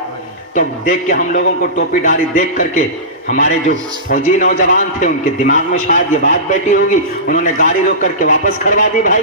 تو دیکھ کے ہم لوگوں کو ٹوپی داڑھی دیکھ کر کے ہمارے جو فوجی نوجوان تھے ان کے دماغ میں شاید یہ بات بیٹھی ہوگی، انہوں نے گاڑی روک کر کے واپس کھڑوا دی۔ بھائی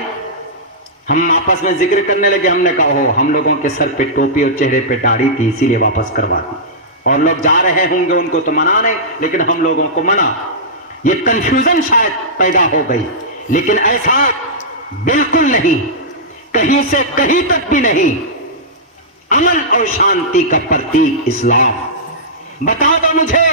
ہم آپس میں ذکر کرنے لگے، ہم نے کہا ہو ہم لوگوں کے سر پہ ٹوپی اور چہرے پہ داڑھی تھی اسی لیے واپس کروا دی، اور لوگ جا رہے ہوں گے ان کو تو منع نہیں، لیکن ہم لوگوں کو منع۔ یہ کنفیوژن شاید پیدا ہو گئی، لیکن ایسا بالکل نہیں، کہیں سے کہیں تک بھی نہیں۔ امن اور شانتی کا پرتیک اسلام۔ بتا دو مجھے،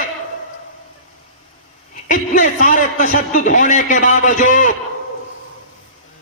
اتنے سارے تشدد ہونے کے باوجود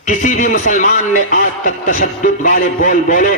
کسی بھی مسلمان نے آج تک تشدد والے بول بولے؟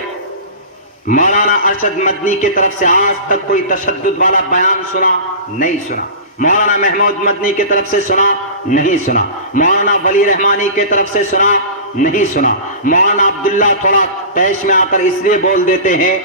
مولانا ارشد مدنی کی طرف سے آج تک کوئی تشدد والا بیان سنا؟ نہیں سنا۔ مولانا محمود مدنی کی طرف سے سنا؟ نہیں سنا۔ مولانا ولی رحمانی کی طرف سے سنا؟ نہیں سنا۔ مولانا عبداللہ تھوڑا پیش میں آ کر اس لیے بول دیتے ہیں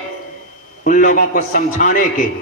ان لوگوں کو سمجھانے کے،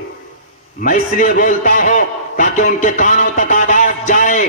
میں اس لیے بولتا ہوں تاکہ ان کے کانوں تک آواز جائے۔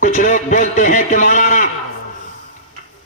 کچھ لوگ بولتے ہیں کہ مولانا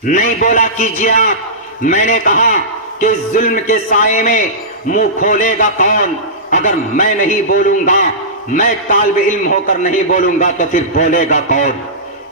نہیں بولا کیجیے آپ، میں نے کہا کہ ظلم کے سائے میں منہ کھولے گا کون؟ اگر میں نہیں بولوں گا، میں طالب علم ہو کر نہیں بولوں گا تو پھر بولے گا کون؟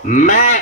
میں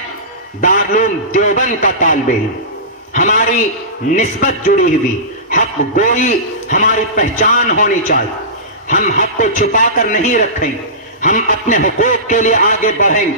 دارالعلوم دیوبند کا طالب علم، ہماری نسبت جڑی ہوئی، حق گوئی ہماری پہچان ہونی چاہیے۔ ہم حق کو چھپا کر نہیں رکھیں، ہم اپنے حقوق کے لیے آگے بڑھیں۔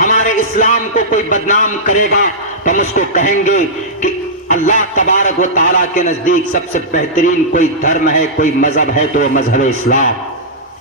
ہمارے اسلام کو کوئی بدنام کرے گا تو ہم اس کو کہیں گے کہ اللہ تبارک و تعالیٰ کے نزدیک سب سے بہترین کوئی دھرم ہے، کوئی مذہب ہے تو وہ مذہب اسلام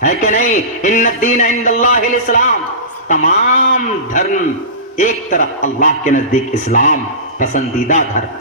ہے کہ نہیں؟ ان الدین عند اللہ الاسلام۔ تمام دھرم ایک طرف، اللہ کے نزدیک اسلام پسندیدہ دھرم۔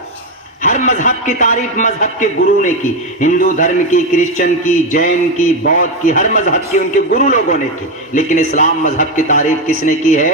ہر مذہب کی تعریف مذہب کے گرو نے کی، ہندو دھرم کی، کرسچن کی، جین کی، بودھ کی، ہر مذہب کی ان کے گرو لوگوں نے کی، لیکن اسلام مذہب کی تعریف کس نے کی ہے؟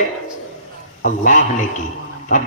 اللہ نے کی۔ اب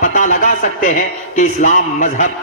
پتا لگا سکتے ہیں کہ اسلام مذہب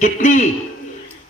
کتنی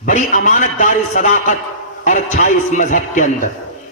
بڑی امانت داری، صداقت اور اچھائی اس مذہب کے اندر۔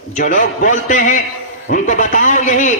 جو لوگ بولتے ہیں ان کو بتاؤ یہی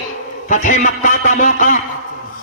فتح مکہ کا موقع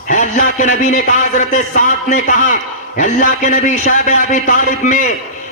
ہے، اللہ کے نبی نے کہا، حضرت سعد نے کہا، اللہ کے نبی شیب ابی طالب میں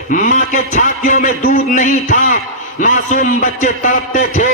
ماں کے چھاتیوں میں دودھ نہیں تھا، معصوم بچے تڑپتے تھے،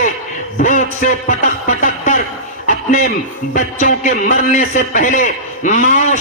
بھوک سے پٹک پٹک کر اپنے بچوں کے مرنے سے پہلے ماں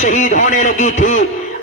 شہید ہونے لگی تھی۔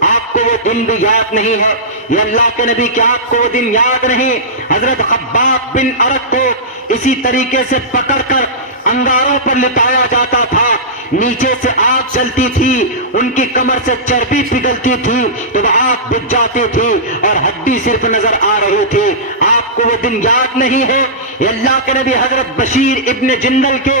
آپ کو وہ دن بھی یاد نہیں ہے؟ یہ اللہ کے نبی کیا آپ کو وہ دن یاد نہیں؟ حضرت خباب بن ارت کو اسی طریقے سے پکڑ کر انگاروں پر لٹایا جاتا تھا، نیچے سے آگ جلتی تھی، ان کی کمر سے چربی پگھلتی تھی تو وہ آگ بجھ جاتی تھی اور ہڈی صرف نظر آ رہی تھی۔ آپ کو وہ دن یاد نہیں ہے؟ یہ اللہ کے نبی حضرت بشیر ابن جندل کے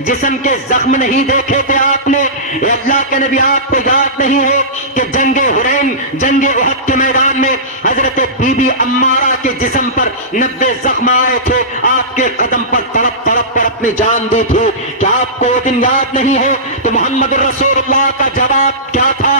جسم کے زخم نہیں دیکھے تھے آپ نے؟ یہ اللہ کے نبی آپ کو یاد نہیں ہے کہ جنگ حنین، جنگ احد کے میدان میں حضرت بی بی عمارہ کے جسم پر 90 زخم آئے تھے، آپ کے قدم پر تڑپ تڑپ کر اپنی جان دی تھی؟ کیا آپ کو وہ دن یاد نہیں ہے؟ تو محمد رسول اللہ کا جواب کیا تھا؟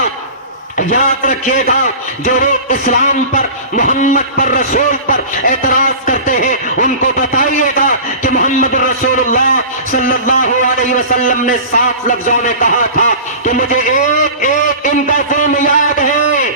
یاد رکھیے گا، جو لوگ اسلام پر، محمد پر، رسول پر اعتراض کرتے ہیں ان کو بتائیے گا کہ محمد رسول اللہ صلی اللہ علیہ وسلم نے صاف لفظوں میں کہا تھا کہ مجھے ایک ایک ان کا ظلم یاد ہے،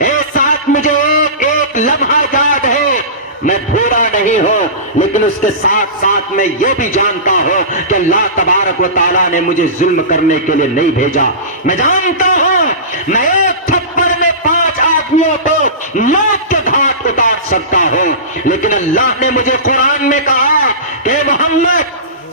ایک ساتھ مجھے ایک ایک لمحہ یاد ہے۔ میں بھولا نہیں ہوں، لیکن اس کے ساتھ ساتھ میں یہ بھی جانتا ہوں کہ اللہ تبارک و تعالیٰ نے مجھے ظلم کرنے کے لیے نہیں بھیجا۔ میں جانتا ہوں میں ایک تھپڑ میں 5 آدمیوں کو موت کے گھاٹ اتار سکتا ہوں، لیکن اللہ نے مجھے قرآن میں کہا کہ محمد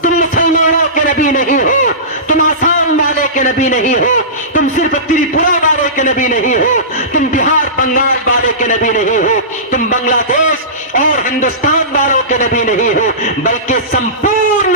تم مسلمانوں کے نبی نہیں ہو، تم آسام والے کے نبی نہیں ہو، تم صرف تریپورہ والے کے نبی نہیں ہو، تم بہار بنگال والے کے نبی نہیں ہو، تم بنگلہ دیش اور ہندوستان والوں کے نبی نہیں ہو، بلکہ سمپورن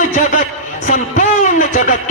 جگت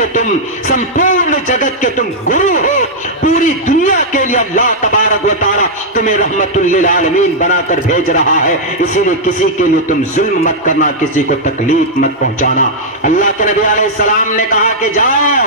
کے تم گرو ہو۔ پوری دنیا کے لیے اللہ تبارک و تعالیٰ تمہیں رحمت للعالمین بنا کر بھیج رہا ہے، اسی لیے کسی کے لیے تم ظلم مت کرنا، کسی کو تکلیف مت پہنچانا۔ اللہ کے نبی علیہ السلام نے کہا کہ جاؤ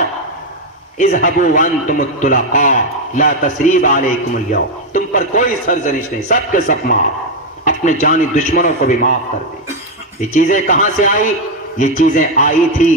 اذهبوا وانتم الطلقاء لا تثریب علیکم اليوم، تم پر کوئی سرزنش نہیں، سب کے سب معاف، اپنے جانی دشمنوں کو بھی معاف کر دیں۔ یہ چیزیں کہاں سے آئی؟ یہ چیزیں آئی تھی،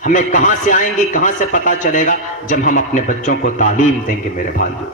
ہمیں کہاں سے آئیں گی، کہاں سے پتا چلے گا؟ جب ہم اپنے بچوں کو تعلیم دیں گے میرے بھائیوں۔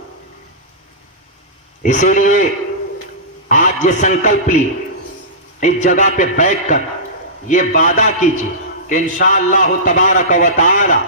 اسی لیے آج یہ سنکلپ لی، اس جگہ پہ بیٹھ کر یہ وعدہ کیجیے کہ انشاءاللہ تبارک و تعالی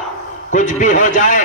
کچھ بھی ہو جائے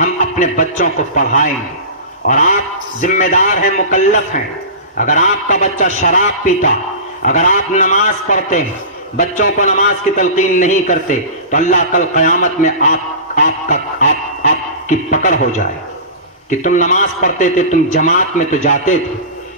ہم اپنے بچوں کو پڑھائیں گے۔ اور آپ ذمہ دار ہیں، مکلف ہیں۔ اگر آپ کا بچہ شراب پیتا، اگر آپ نماز پڑھتے ہیں، بچوں کو نماز کی تلقین نہیں کرتے، تو اللہ کل قیامت میں آپ کی پکڑ ہو جائے کہ تم نماز پڑھتے تھے، تم جماعت میں تو جاتے تھے،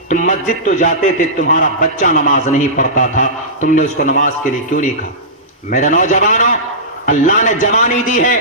تم مسجد تو جاتے تھے، تمہارا بچہ نماز نہیں پڑھتا تھا، تم نے اس کو نماز کے لیے کیوں نہیں کہا؟ میرے نوجوانوں، اللہ نے جوانی دی ہے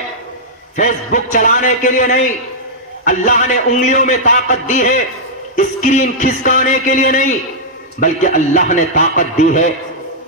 فیس بک چلانے کے لیے نہیں، اللہ نے انگلیوں میں طاقت دی ہے اسکرین کھسکانے کے لیے نہیں، بلکہ اللہ نے طاقت دی ہے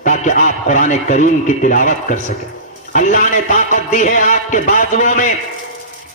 تاکہ آپ قرآن کریم کی تلاوت کر سکیں۔ اللہ نے طاقت دی ہے آپ کے بازوؤں میں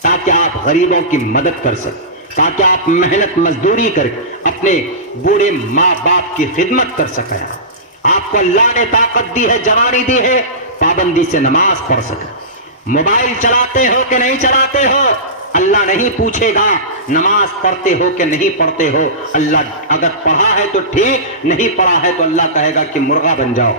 تاکہ آپ غریبوں کی مدد کر سکیں، تاکہ آپ محنت مزدوری کر اپنے بوڑھے ماں باپ کی خدمت کر سکیں۔ آپ کو اللہ نے طاقت دی ہے، جوانی دی ہے، پابندی سے نماز پڑھ سکیں۔ موبائل چلاتے ہو کہ نہیں چلاتے ہو، اللہ نہیں پوچھے گا نماز پڑھتے ہو کہ نہیں پڑھتے ہو۔ اللہ اگر پڑھا ہے تو ٹھیک، نہیں پڑھا ہے تو اللہ کہے گا کہ مرغا بن جاؤ۔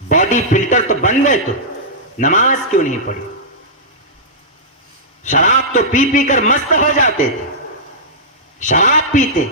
باڈی فلٹر تو بن گئے، تو نماز کیوں نہیں پڑھی؟ شراب تو پی پی کر مست ہو جاتے تھے، شراب پیتے۔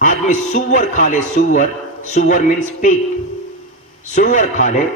آدمی سور کھا لے، سور مینس پیگ، سور کھا لے،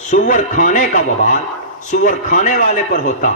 سور کھانے کا وبال سور کھانے والے پر ہوتا،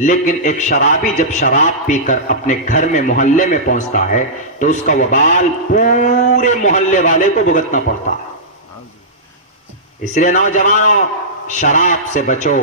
لیکن ایک شرابی جب شراب پی کر اپنے گھر میں محلے میں پہنچتا ہے تو اس کا وبال پورے محلے والے کو بھگتنا پڑتا ہے۔ اس لیے نوجوانوں، شراب سے بچو،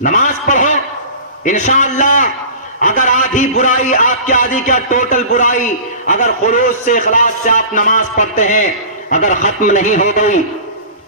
نماز پڑھو۔ انشاءاللہ اگر آدھی برائی آپ کی، آدھی کیا ٹوٹل برائی، اگر خلوص سے اخلاص سے آپ نماز پڑھتے ہیں، اگر ختم نہیں ہو گئی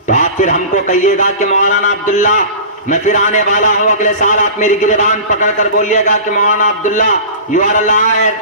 تو آپ پھر ہم کو کہیے گا کہ مولانا عبداللہ میں پھر آنے والا ہوں اگلے سال، آپ میری گریبان پکڑ کر بولیے گا کہ مولانا عبداللہ یو آر اے لائر،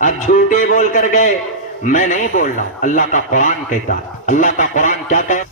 اب جھوٹے بول کر گئے۔ میں نہیں بول رہا، اللہ کا قرآن کہتا ہے۔ اللہ کا قرآن کیا کہے؟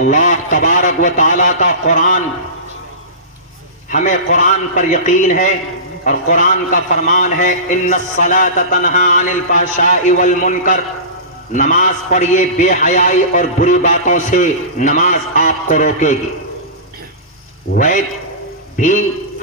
اللہ تبارک و تعالیٰ کا قرآن، ہمیں قرآن پر یقین ہے، اور قرآن کا فرمان ہے ان الصلاۃ تنہی عن الفحشاء والمنکر، نماز پڑھیے بے حیائی اور بری باتوں سے، نماز آپ کو روکے گی۔ وید بھی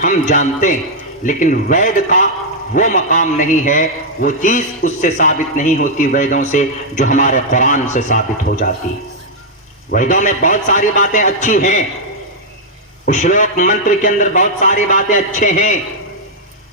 ہم جانتے ہیں، لیکن وید کا وہ مقام نہیں ہے، وہ چیز اس سے ثابت نہیں ہوتی ویدوں سے جو ہمارے قرآن سے ثابت ہو جاتی۔ ویدوں میں بہت ساری باتیں اچھی ہیں، اشلوک منتر کے اندر بہت ساری باتیں اچھے ہیں،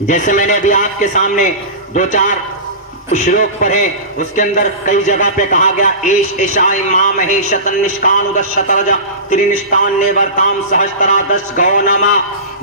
جیسے میں نے ابھی آپ کے سامنے 2-4 شلوک پڑھے، اس کے اندر کئی جگہ پہ کہا گیا ایش ایشائی ماں مہیشتن نشکان ادس شترجا ترینشتان نے ورتام سہسترا 10 گونما،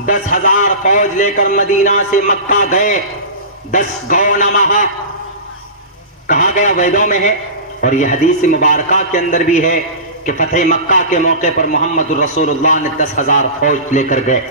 10,000 فوج لے کر مدینہ سے مکہ گئے، 10 گونما کہا گیا ویدوں میں ہے، اور یہ حدیث مبارکہ کے اندر بھی ہے کہ فتح مکہ کے موقع پر محمد الرسول اللہ نے 10,000 فوج لے کر گئے۔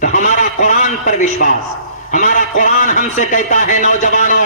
تو ہمارا قرآن پر وشواس، ہمارا قرآن ہم سے کہتا ہے نوجوانوں،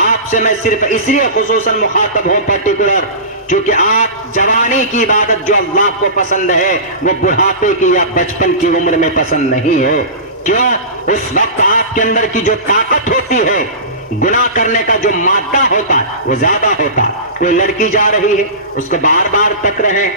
آپ سے میں صرف اس لیے خصوصاً مخاطب ہوں پرٹیکولر، کیونکہ آپ جوانی کی عبادت جو اللہ کو پسند ہے وہ بڑھاپے کی یا بچپن کی عمر میں پسند نہیں ہے۔ کیوں؟ اس وقت آپ کے اندر کی جو طاقت ہوتی ہے، گناہ کرنے کا جو مادہ ہوتا ہے وہ زیادہ ہوتا ہے. کوئی لڑکی جا رہی ہے, اس کو بار بار تک رہے,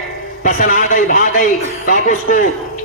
پسند آ گئی, بھاگ گئی, تو آپ اس کو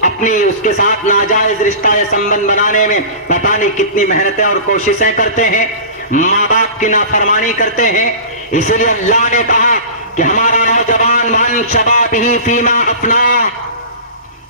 اپنی اس کے ساتھ ناجائز رشتہ یا سمبند بنانے میں پتہ نہیں کتنی محنتیں اور کوششیں کرتے ہیں, ماں باپ کی نافرمانی کرتے ہیں. اسی لیے اللہ نے کہا کہ ہمارا نوجوان من شبابہ فیما افنا,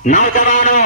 نوجوانوں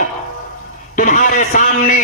تمہارے سامنے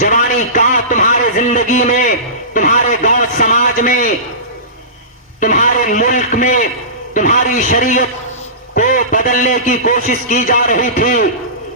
جوانی کا, تمہارے زندگی میں, تمہارے گاؤں سماج میں, تمہارے ملک میں تمہاری شریعت کو بدلنے کی کوشش کی جا رہی تھی.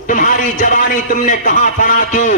تمہاری جوانی تم نے کہاں فنا کی؟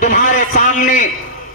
تمہارے سامنے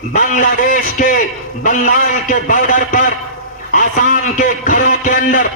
بنگلہ دیش کے بنگال کے بارڈر پر, آسام کے گھروں کے اندر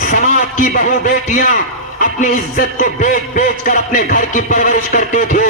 سماج کی بہو بیٹیاں اپنی عزت کو بیچ بیچ کر اپنے گھر کی پرورش کرتی تھی.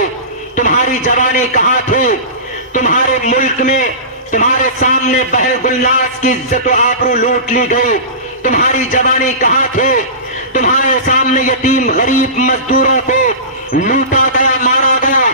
تمہاری جوانی کہاں تھی؟ تمہارے ملک میں تمہارے سامنے بہر گلناز کی عزت و آبرو لوٹ لی گئی. تمہاری جوانی کہاں تھی؟ تمہارے سامنے یتیم غریب مزدوروں کو لوٹا گیا, مارا گیا,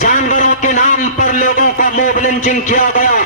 جانوروں کے نام پر لوگوں کا موب لنچنگ کیا گیا.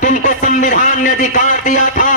تم کو سمویدھان نے ادھیکار دیا تھا,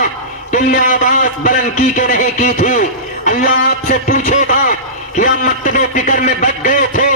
تم نے آواز بلند کی کہ نہیں کی تھی؟ اللہ آپ سے پوچھے گا کہ آپ مکتب فکر میں بچ گئے تھے؟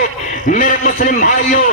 میرے مسلم بھائیوں,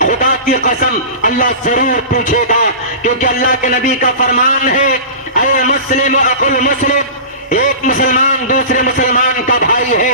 خدا کی قسم اللہ ضرور پوچھے گا, کیونکہ اللہ کے نبی کا فرمان ہے, اے مسلم اخو المسلم, ایک مسلمان دوسرے مسلمان کا بھائی ہے.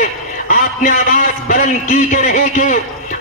آپ نے آواز بلند کی کہ نہیں کی؟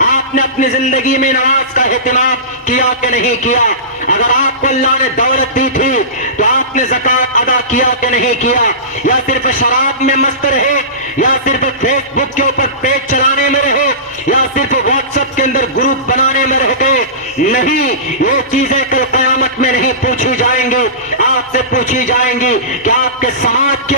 آپ نے اپنی زندگی میں نماز کا اہتمام کیا کہ نہیں کیا؟ اگر آپ کو اللہ نے دولت دی تھی تو آپ نے زکوٰۃ ادا کیا کہ نہیں کیا؟ یا صرف شراب میں مست رہے, یا صرف فیس بک کے اوپر پیج چلانے میں رہے, یا صرف واٹس ایپ کے اندر گروپ بنانے میں رہ گئے؟ نہیں, یہ چیزیں کل قیامت میں نہیں پوچھی جائیں گی, آپ سے پوچھی جائیں گی کہ آپ کے سماج کے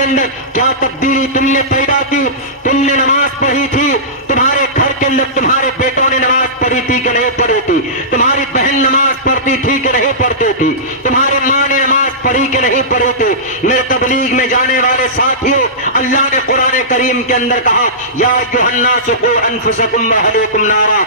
اندر کیا تبدیلی تم نے پیدا کی. تم نے نماز پڑھی تھی, تمہارے گھر کے اندر تمہارے بیٹوں نے نماز پڑھی تھی کہ نہیں پڑھی تھی؟ تمہاری بہن نماز پڑھتی تھی کہ نہیں پڑھتی تھی؟ تمہارے ماں نے نماز پڑھی کہ نہیں پڑھی تھی؟ میرے تبلیغ میں جانے والے ساتھیوں, اللہ نے قرآن کریم کے اندر کہا, یا ایھا الناس قوا انفسکم واہلیکم نارا.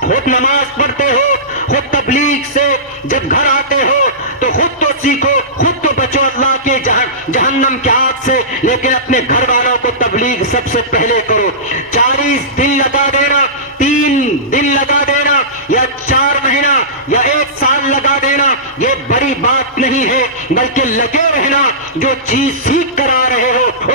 خود نماز پڑھتے ہو, خود تبلیغ سے جب گھر آتے ہو تو خود تو سیکھو, خود تو بچو اللہ کے جہنم کے آگ سے, لیکن اپنے گھر والوں کو تبلیغ سب سے پہلے کرو. 40 دن لگا دینا, 3 دن لگا دینا, یا 4 مہینہ یا 1 سال لگا دینا, یہ بڑی بات نہیں ہے, بلکہ لگے رہنا. جو چیز سیکھ کر آ رہے ہو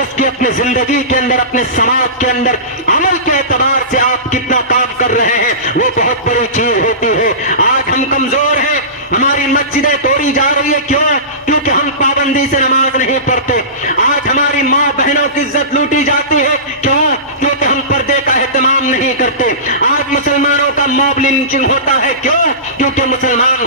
اس کی اپنی زندگی کے اندر, اپنے سماج کے اندر عمل کے اعتبار سے آپ کتنا کام کر رہے ہیں, وہ بہت بڑی چیز ہوتی ہے. آج ہم کمزور ہیں, ہماری مسجدیں توڑی جا رہی ہے, کیوں؟ کیونکہ ہم پابندی سے نماز نہیں پڑھتے. آج ہماری ماں بہنوں کی عزت لوٹی جاتی ہے, کیوں؟ کیونکہ ہم پردے کا اہتمام نہیں کرتے. آج مسلمانوں کا موب لنچنگ ہوتا ہے, کیوں؟ کیونکہ مسلمان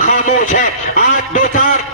خاموش ہے. آج 2-4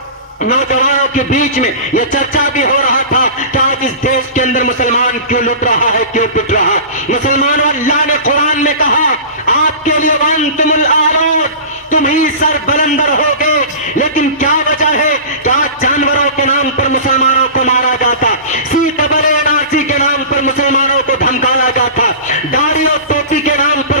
نوجوانوں کے بیچ میں یہ چرچا بھی ہو رہا تھا کہ آج اس دیش کے اندر مسلمان کیوں لٹ رہا ہے, کیوں پٹ رہا. مسلمانوں, اللہ نے قرآن میں کہا آپ کے لیے وانتم الاعلون, تم ہی سر بلندر ہو گئے. لیکن کیا وجہ ہے کہ آج جانوروں کے نام پر مسلمانوں کو مارا جاتا, NRC کے نام پر مسلمانوں کو دھمکایا جاتا, داڑھی اور ٹوپی کے نام پر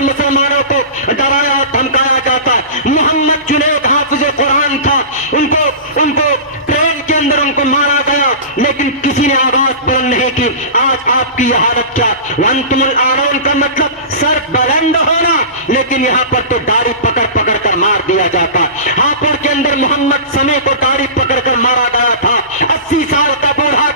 مسلمانوں کو ڈرایا اور دھمکایا جاتا. محمد جنید حافظ قرآن تھا, ان کو ٹرین کے اندر ان کو مارا گیا, لیکن کسی نے آواز بلند نہیں کی. آج آپ کی یہ حالت کیا؟ وانتم الاعلون کا مطلب سر بلند ہونا, لیکن یہاں پر تو داڑھی پکڑ پکڑ کر مار دیا جاتا. ہاپوڑ کے اندر محمد سمیع کو داڑھی پکڑ کر مارا گیا تھا, 80 سال کا بوڑھا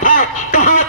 تھا. کہاں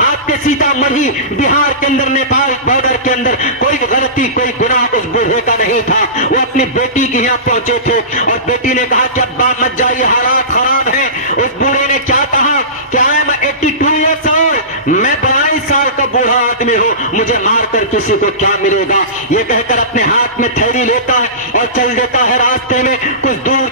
آپ کے سیتا مڑھی بہار کے اندر, نیپال بارڈر کے اندر کوئی غلطی کوئی گناہ اس بوڑھے کا نہیں تھا. وہ اپنی بیٹی کے یہاں پہنچے تھے اور بیٹی نے کہا کہ ابا مت جائیے, حالات خراب ہیں. اس بوڑھے نے کیا کہا کہ I am 82 years old, میں 22 سال کا بوڑھا آدمی ہوں, مجھے مار کر کسی کو کیا ملے گا. یہ کہہ کر اپنے ہاتھ میں تھیلی لیتا ہے اور چل دیتا ہے. راستے میں کچھ دور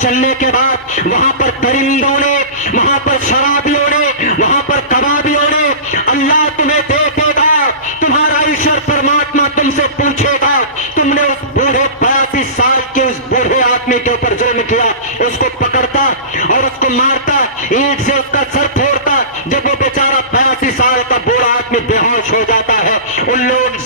چلنے کے بعد وہاں پر درندوں نے, وہاں پر شرابیوں نے, وہاں پر کبابیوں نے, اللہ تمہیں دیکھے گا, تمہارا ایشور پرماتما تم سے پوچھے گا, تم نے اس بوڑھے 82 سال کے اس بوڑھے آدمی کے اوپر ظلم کیا. اس کو پکڑتا اور اس کو مارتا, اینٹ سے اس کا سر پھوڑتا. جب وہ بیچارہ 82 سال کا بوڑھا آدمی بے ہوش ہو جاتا ہے, ان لوگ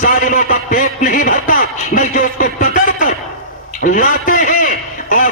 ظالموں کا پیٹ نہیں بھرتا, بلکہ اس کو پکڑ کر لاتے ہیں اور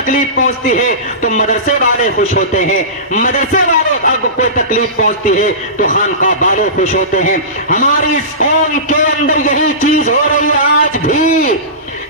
تکلیف پہنچتی ہے تو مدرسے والے خوش ہوتے ہیں, مدرسے والوں کو کوئی تکلیف پہنچتی ہے تو خانقاہ والے خوش ہوتے ہیں. ہماری اس قوم کے اندر یہی چیز ہو رہی ہے آج بھی.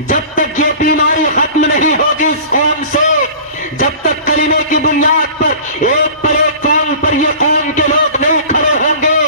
جب تک یہ بیماری ختم نہیں ہوگی اس قوم سے, جب تک کلمے کی بنیاد پر ایک پلیٹ فارم پر یہ قوم کے لوگ نہیں کھڑے ہوں گے,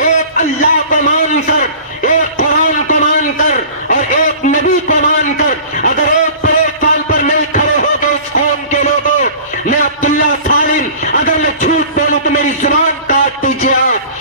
ایک اللہ کو مان کر, ایک قرآن کو مان کر اور ایک نبی کو مان کر, اگر ایک پلیٹ فارم پر نہیں کھڑے ہو گئے اس قوم کے لوگوں, میں عبداللہ سالم اگر میں جھوٹ بولوں تو میری زبان کاٹ دیجیے.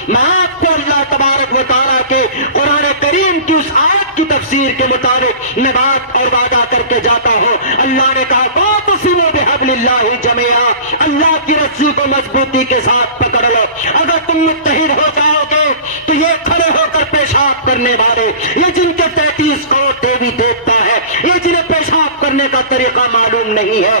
میں آپ کو اللہ تبارک و تعالیٰ کے قرآن کریم کی اس آیت کی تفسیر کے مطابق میں بات اور وعدہ کر کے جاتا ہوں. اللہ نے کہا واعتصموا بحبل اللہ جميعا, اللہ کی رسی کو مضبوطی کے ساتھ پکڑ لو. اگر تم متحد ہو جاؤ گے تو یہ کھڑے ہو کر پیشاب کرنے والے, یہ جن کے 33 کروڑ دیوی دیوتا ہے, یہ جنہیں پیشاب کرنے کا طریقہ معلوم نہیں ہے,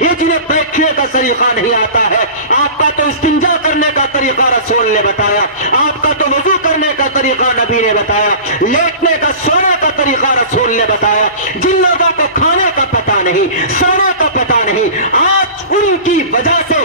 یہ جنہیں بیٹھنے کا طریقہ نہیں آتا ہے, آپ کا تو استنجا کرنے کا طریقہ رسول نے بتایا, آپ کا تو وضو کرنے کا طریقہ نبی نے بتایا, لیٹنے کا سونے کا طریقہ رسول نے بتایا. جن لوگوں کو کھانے کا پتہ نہیں, سونے کا پتہ نہیں, آج ان کی وجہ سے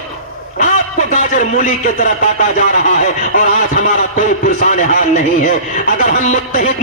آپ کو گاجر مولی کی طرح کاٹا جا رہا ہے اور آج ہمارا کوئی پرسان حال نہیں ہے. اگر ہم متحد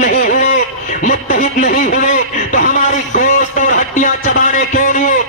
نہیں ہوئے تو ہماری گوشت اور ہڈیاں چبانے کے لیے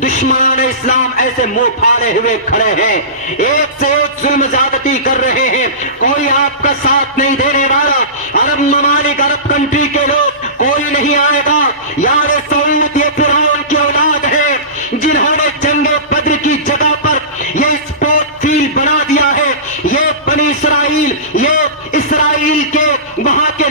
دشمنان اسلام ایسے منہ پھاڑے ہوئے کھڑے ہیں, ایک سے ایک ظلم زیادتی کر رہے ہیں. کوئی آپ کا ساتھ نہیں دینے والا. عرب ممالک, عرب کنٹری کے لوگ کوئی نہیں آئے گا. یار سعود یہ فرعون کی اولاد ہے جنہوں نے جنگ بدر کی جگہ پر یہ اسپورٹ فیلڈ بنا دیا ہے. یہ بنی اسرائیل, یہ اسرائیل کے وہاں کے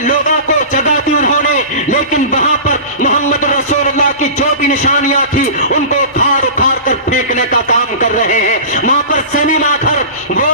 لوگوں کو جگہ دی انہوں نے, لیکن وہاں پر محمد رسول اللہ کی جو بھی نشانیاں تھی ان کو اکھاڑ کر پھینکنے کا کام کر رہے ہیں. وہاں پر سینما گھر وہ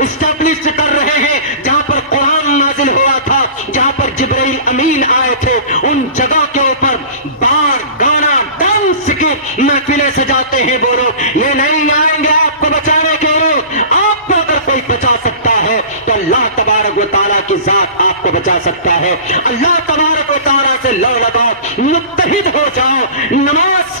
اسٹیبلش کر رہے ہیں جہاں پر قرآن نازل ہوا تھا, جہاں پر جبرائیل امین آئے تھے. ان جگہ کے اوپر بار, گانا, ڈانس کی محفلیں سجاتے ہیں وہ لوگ. یہ نہیں آئیں گے آپ کو بچانے کے لیے. آپ کو اگر کوئی بچا سکتا ہے تو اللہ تبارک و تعالیٰ کی ذات آپ کو بچا سکتا ہے. اللہ تبارک و تعالیٰ سے لو لگاؤ, متحد ہو جاؤ, نماز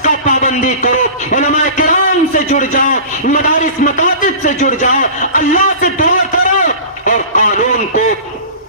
کا پابندی کرو, علماء کرام سے جڑ جاؤ, مدارس مکاتب سے جڑ جاؤ, اللہ سے دعا کرو اور قانون کو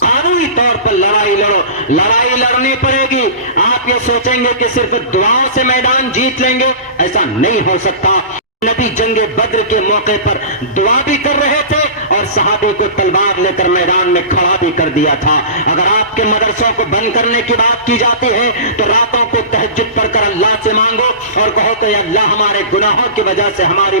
قانونی طور پر لڑائی لڑو. لڑائی لڑنی پڑے گی. آپ یہ سوچیں گے کہ صرف دعاؤں سے میدان جیت لیں گے, ایسا نہیں ہو سکتا. نبی جنگ بدر کے موقع پر دعا بھی کر رہے تھے اور صحابے کو تلوار لے کر میدان میں کھڑا بھی کر دیا تھا. اگر آپ کے مدرسوں کو بند کرنے کی بات کی جاتی ہے تو راتوں کو تہجد پڑھ کر اللہ سے مانگو اور کہو کہ اللہ ہمارے گناہوں کی وجہ سے ہماری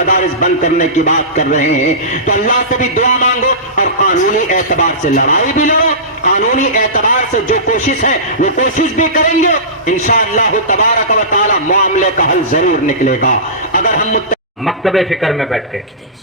مدارس بند کرنے کی بات کر رہے ہیں, تو اللہ سے بھی دعا مانگو اور قانونی اعتبار سے لڑائی بھی لڑو. قانونی اعتبار سے جو کوشش ہے وہ کوشش بھی کریں گے, انشاءاللہ تبارک و تعالی معاملے کا حل ضرور نکلے گا. اگر ہم مکتب فکر میں بیٹھ کے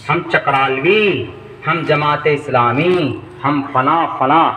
ہم چکرالوی, ہم جماعت اسلامی, ہم فلاں,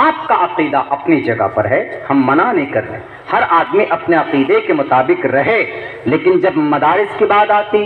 آپ کا عقیدہ اپنی جگہ پر ہے, ہم منع نہیں کر رہے. ہر آدمی اپنے عقیدے کے مطابق رہے, لیکن جب مدارس کی بات آتی,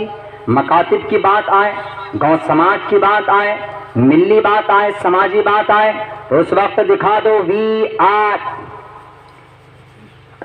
مکاتب کی بات آئے, گاؤں سماج کی بات آئے, ملی بات آئے, سماجی بات آئے, تو اس وقت دکھا دو وی آر,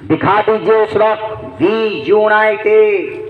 دکھا دیجئے اس وقت وی United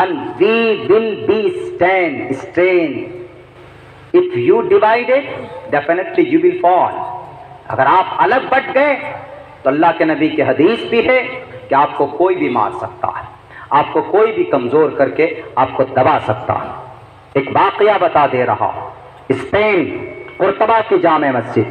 and we will be stand. If you divided, definitely you will fall. اگر آپ الگ بٹ گئے تو اللہ کے نبی کی حدیث بھی ہے کہ آپ کو کوئی بھی مار سکتا ہے, آپ کو کوئی بھی کمزور کر کے آپ کو دبا سکتا ہے. ایک واقعہ بتا دے رہا ہوں. اسپین قرطبہ کی جامع مسجد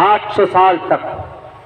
800 سال تک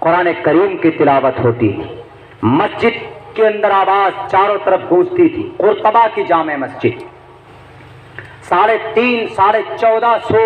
قرآن کریم کی تلاوت ہوتی تھی. مسجد کے اندر آواز چاروں طرف گونجتی تھی. قرطبہ کی جامع مسجد 3,500-1400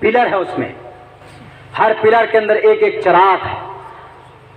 پلر ہے, اس میں ہر پلر کے اندر ایک ایک چراغ ہے.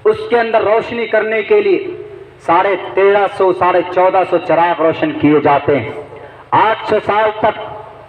اس کے اندر روشنی کرنے کے لیے 1,300-1,400 چراغ روشن کیے جاتے ہیں. 800 سال تک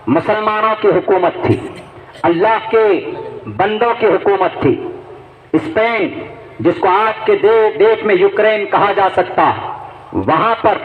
مسلمانوں کی حکومت تھی, اللہ کے بندوں کی حکومت تھی. اسپین جس کو آج کے دیش میں یوکرین کہا جا سکتا ہے, وہاں پر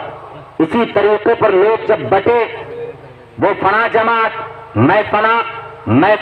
اسی طریقے پر لوگ جب بٹے, وہ فلاں جماعت, میں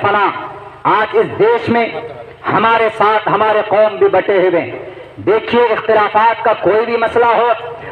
فلاں. آج اس دیش میں ہمارے ساتھ ہمارے قوم بھی بٹے ہوئے ہیں. دیکھیے اختلافات کا کوئی بھی مسئلہ ہو،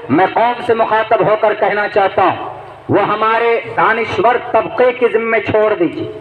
میں قوم سے مخاطب ہو کر کہنا چاہتا ہوں وہ ہمارے دانشور طبقے کے ذمے چھوڑ دیجیے،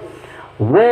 وہ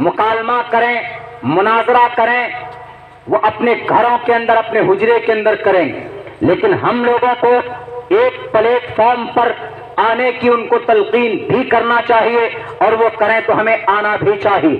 مکالمہ کریں، مناظرہ کریں، وہ اپنے گھروں کے اندر اپنے حجرے کے اندر کریں، لیکن ہم لوگوں کو ایک پلیٹ فارم پر آنے کی ان کو تلقین بھی کرنا چاہیے، اور وہ کریں تو ہمیں آنا بھی چاہیے۔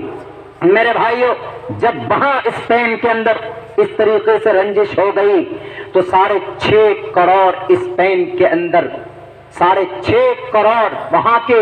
میرے بھائیوں، جب وہاں اسپین کے اندر اس طریقے سے رنجش ہو گئی تو 6.5 کروڑ اسپین کے اندر 6.5 کروڑ وہاں کے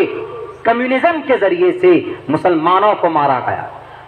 کمیونزم کے ذریعے سے مسلمانوں کو مارا گیا۔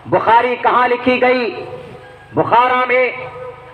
بخاری کہاں لکھی گئی؟ بخارا میں،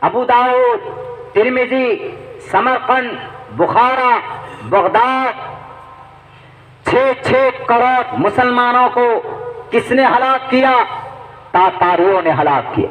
ابو داؤد، ترمذی، سمرقند، بخارا، بغداد، 6 کروڑ مسلمانوں کو کس نے ہلاک کیا؟ تاتاریوں نے ہلاک کیا۔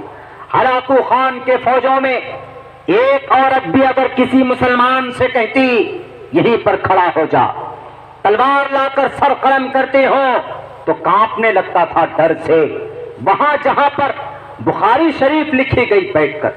ہلاکو خان کے فوجوں میں ایک عورت بھی اگر کسی مسلمان سے کہتی یہیں پر کھڑا ہو جا، تلوار لا کر سر قلم کرتے ہو، تو کانپنے لگتا تھا ڈر سے۔ وہاں جہاں پر بخاری شریف لکھی گئی بیٹھ کر،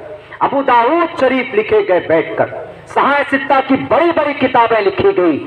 ابو داؤد شریف لکھے گئے بیٹھ کر، صحاح ستہ کی بڑی بڑی کتابیں لکھی گئی،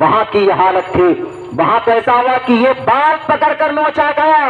وہاں کی یہ حالت تھی۔ وہاں تو ایسا ہوا کہ یہ بال پکڑ کر نوچا گیا،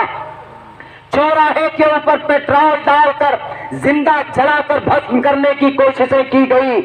چوراہے کے اوپر پیٹرول ڈال کر زندہ جلا کر بھسم کرنے کی کوششیں کی گئی،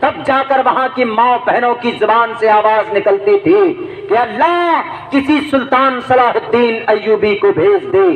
تب جا کر وہاں کی ماں بہنوں کی زبان سے آواز نکلتی تھی کہ اللہ کسی سلطان صلاح الدین ایوبی کو بھیج دے،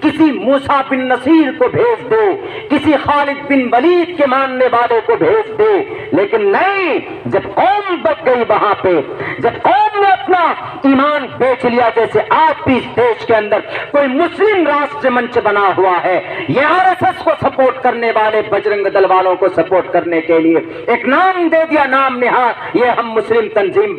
کسی موسیٰ بن نصیر کو بھیج دے، کسی خالد بن ولید کے ماننے والے کو بھیج دے۔ لیکن نہیں، جب قوم بچ گئی وہاں پہ، جب قوم نے اپنا ایمان بیچ لیا، جیسے آج بھی اس دیش کے اندر کوئی مسلم راشٹر منچ بنا ہوا ہے، یہ RSS کو سپورٹ کرنے والے بجرنگ دل والوں کو سپورٹ کرنے کے لیے ایک نام دے دیا، نام نہاد یہ ہم مسلم تنظیم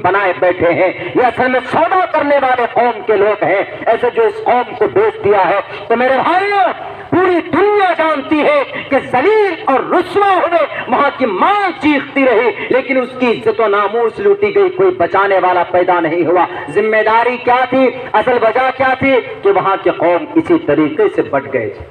بنائے بیٹھے ہیں، یہ اصل میں سودا کرنے والے قوم کے لوگ ہیں، ایسے جو اس قوم کو بیچ دیا ہے۔ تو میرے بھائیوں، پوری دنیا جانتی ہے کہ ذلیل اور رسوا ہوئے وہاں کی ماں چیختی رہی، لیکن اس کی عزت و ناموس لوٹی گئی، کوئی بچانے والا پیدا نہیں ہوا۔ ذمہ داری کیا تھی؟ اصل وجہ کیا تھی؟ کہ وہاں کی قوم اسی طریقے سے بٹ گئے تھے۔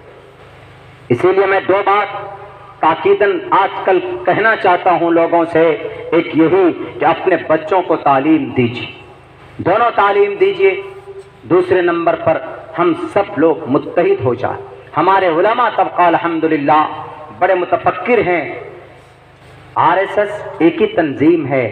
اسی لیے میں 2 بات تاکیداً آج کل کہنا چاہتا ہوں لوگوں سے، ایک یہی کہ اپنے بچوں کو تعلیم دیجیے، دونوں تعلیم دیجیے، دوسرے نمبر پر ہم سب لوگ متحد ہو جائیں۔ ہمارے علماء طبقہ الحمدللہ بڑے متفکر ہیں۔ RSS ایک ہی تنظیم ہے،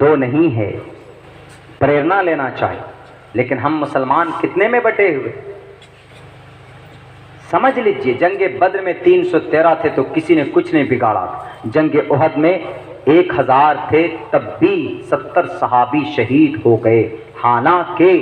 2 نہیں ہے، پریرنا لینا چاہیے، لیکن ہم مسلمان کتنے میں بٹے ہوئے؟ سمجھ لیجئے، جنگ بدر میں 313 تھے تو کسی نے کچھ نہیں بگاڑا، جنگ احد میں 1000 تھے تب بھی 70 صحابی شہید ہو گئے۔ حالانکہ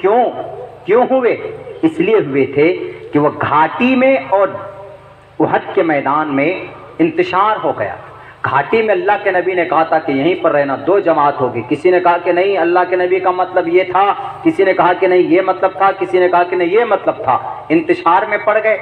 کیوں ہوئے؟ اس لیے ہوئے تھے کہ وہ گھاٹی میں اور احد کے میدان میں انتشار ہو گیا۔ گھاٹی میں اللہ کے نبی نے کہا تھا کہ یہیں پر رہنا، 2 جماعت ہوگی، کسی نے کہا کہ نہیں اللہ کے نبی کا مطلب یہ تھا، کسی نے کہا کہ نہیں یہ مطلب تھا، کسی نے کہا کہ نہیں یہ مطلب تھا، انتشار میں پڑ گئے،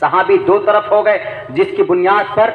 صحابی 2 طرف ہو گئے، جس کی بنیاد پر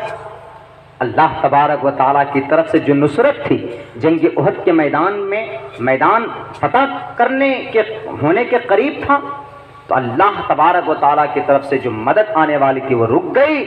اللہ تبارک و تعالیٰ کی طرف سے جو نصرت تھی، جنگ احد کے میدان میں میدان فتح کرنے کے ہونے کے قریب تھا، تو اللہ تبارک و تعالیٰ کی طرف سے جو مدد آنے والی تھی وہ رک گئی،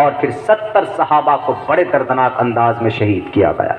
اور پھر 70 صحابہ کو بڑے دردناک انداز میں شہید کیا گیا۔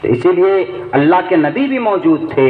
تو اسی لیے اللہ کے نبی بھی موجود تھے،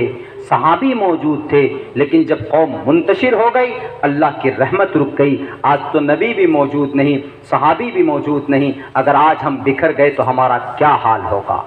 صحابی موجود تھے، لیکن جب قوم منتشر ہو گئی اللہ کی رحمت رک گئی۔ آج تو نبی بھی موجود نہیں، صحابی بھی موجود نہیں، اگر آج ہم بکھر گئے تو ہمارا کیا حال ہوگا؟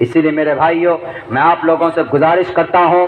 اسی لیے میرے بھائیوں، میں آپ لوگوں سے گزارش کرتا ہوں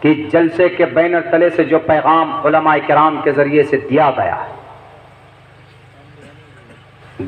کہ جلسے کے بینر تلے سے جو پیغام علماء کرام کے ذریعے سے دیا گیا ہے،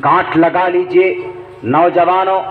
گانٹھ لگا لیجئے۔ نوجوانوں،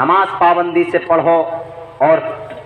نماز پابندی سے پڑھو، اور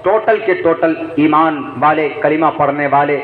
ٹوٹل کے ٹوٹل ایمان والے، کلمہ پڑھنے والے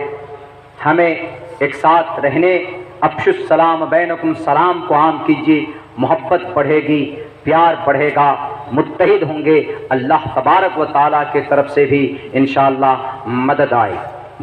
ہمیں ایک ساتھ رہنے، افشوا السلام بینکم، سلام کو عام کیجیے، محبت بڑھے گی، پیار بڑھے گا، متحد ہوں گے، اللہ تبارک و تعالیٰ کی طرف سے بھی انشاءاللہ مدد آئے۔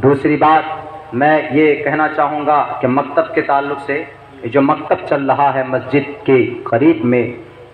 دوسری بات میں یہ کہنا چاہوں گا کہ مکتب کے تعلق سے، جو مکتب چل رہا ہے مسجد کے قریب میں،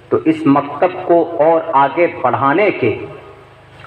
تو اس مکتب کو اور آگے بڑھانے کے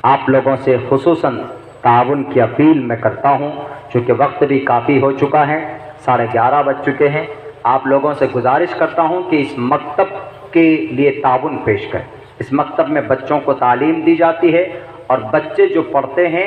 آپ لوگوں سے خصوصاً تعاون کی اپیل میں کرتا ہوں، چونکہ وقت بھی کافی ہو چکا ہے، 11:30 بج چکے ہیں۔ آپ لوگوں سے گزارش کرتا ہوں کہ اس مکتب کے لیے تعاون پیش کریں۔ اس مکتب میں بچوں کو تعلیم دی جاتی ہے اور بچے جو پڑھتے ہیں،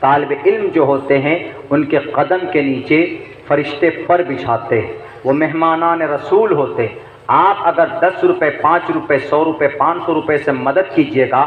طالب علم جو ہوتے ہیں، ان کے قدم کے نیچے فرشتے پر بچھاتے ہیں، وہ مہمانان رسول ہوتے ہیں۔ آپ اگر 10 روپے، 5 روپے، 100 روپے، 500 روپے سے مدد کیجیے گا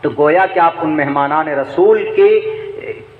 تو گویا کہ آپ ان مہمانان رسول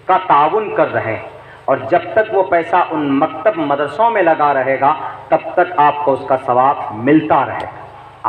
کا تعاون کر رہے ہیں، اور جب تک وہ پیسہ ان مکتب مدرسوں میں لگا رہے گا تب تک آپ کو اس کا ثواب ملتا رہے گا۔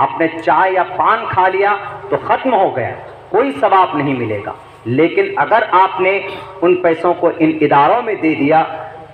آپ نے چائے یا پان کھا لیا تو ختم ہو گیا، کوئی ثواب نہیں ملے گا، لیکن اگر آپ نے ان پیسوں کو ان اداروں میں دے دیا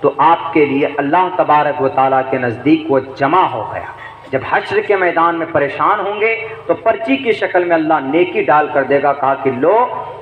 تو آپ کے لیے اللہ تبارک و تعالیٰ کے نزدیک وہ جمع ہو گیا۔ جب حشر کے میدان میں پریشان ہوں گے تو پرچی کی شکل میں اللہ نیکی ڈال کر دے گا، کہا کہ لو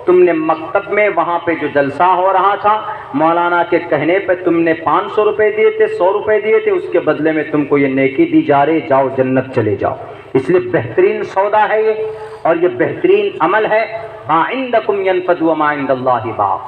تم نے مکتب میں وہاں پہ جو جلسہ ہو رہا تھا، مولانا کے کہنے پہ تم نے 500 روپے دیے تھے، 100 روپے دیے تھے، اس کے بدلے میں تم کو یہ نیکی دی جا رہی، جاؤ جنت چلے جاؤ۔ اس لیے بہترین سودا ہے یہ، اور یہ بہترین عمل ہے۔ ما عندکم ینفد وما عند اللہ باق،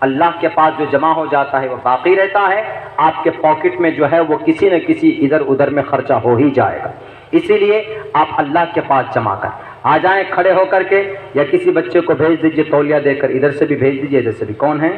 اللہ کے پاس جو جمع ہو جاتا ہے وہ باقی رہتا ہے، آپ کے پاکٹ میں جو ہے وہ کسی نہ کسی ادھر ادھر میں خرچہ ہو ہی جائے گا۔ اسی لیے آپ اللہ کے پاس جمع کریں۔ آ جائیں کھڑے ہو کر کے، یا کسی بچے کو بھیج دیجئے تولیہ دے کر، ادھر سے بھی بھیج دیجئے ادھر سے بھی۔ کون ہیں؟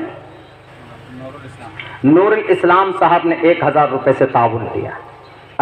نور الاسلام صاحب نے 1000 روپے سے تعاون دیا،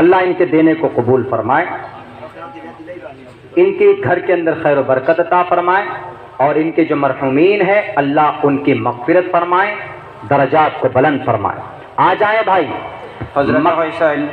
اللہ ان کے دینے کو قبول فرمائے، ان کے گھر کے اندر خیر و برکت عطا فرمائے، اور ان کے جو مرحومین ہیں اللہ ان کی مغفرت فرمائے، درجات کو بلند فرمائے۔ آ جائیں بھائی، হযরত হইছেন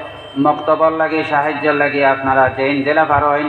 মক্তবর লাগি সাহায্য লাগি আপনারা যেন জেলা পারেন।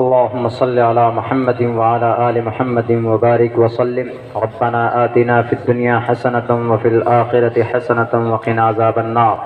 اللهم صل على محمد وعلى آل محمد وبارك وسلم ربنا آتنا في الدنيا حسنة وفي الآخرة حسنة وقنا عذاب النار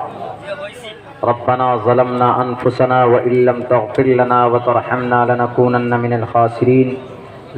ربنا ظلمنا أنفسنا وإن لم تغفر لنا وترحمنا لنكونن من الخاسرين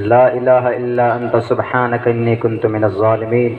لا إله إلا أنت سبحانك إني كنت من الظالمين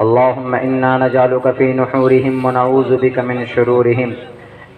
اللهم إنا نجعلك في نحورهم ونعوذ بك من شرورهم۔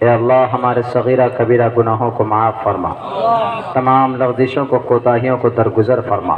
اے اللہ ہمارے صغیرہ کبیرہ گناہوں کو معاف فرما، تمام لغزشوں کو کوتاہیوں کو درگزر فرما۔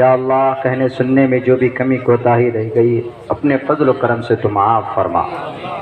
یا اللہ کہنے سننے میں جو بھی کمی کوتاہی رہ گئی اپنے فضل و کرم سے تو معاف فرما۔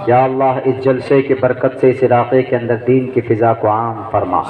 یا اللہ اس جلسے کی برکت سے اس علاقے کے اندر دین کی فضا کو عام فرما۔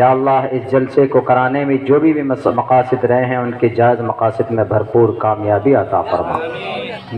یا اللہ اس جلسے کو کرانے میں جو بھی مقاصد رہے ہیں ان کے جائز مقاصد میں بھرپور کامیابی عطا فرما۔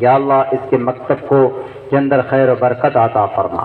یا اللہ اس کے مکتب کو کے اندر خیر و برکت عطا فرما۔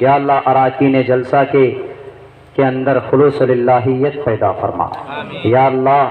یا اللہ اراکین جلسہ کے اندر خلوص للہیت پیدا فرما۔ یا اللہ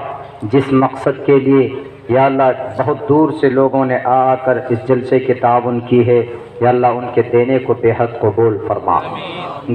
جس مقصد کے لیے یا اللہ بہت دور سے لوگوں نے آ کر اس جلسے کے تعاون کی ہے، یا اللہ ان کے دینے کو بے حد قبول فرما۔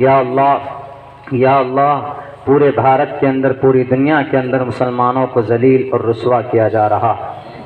یا اللہ پورے بھارت کے اندر، پوری دنیا کے اندر مسلمانوں کو ذلیل اور رسوا کیا جا رہا،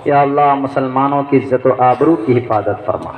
یا اللہ مسلمانوں کی عزت و آبرو کی حفاظت فرما۔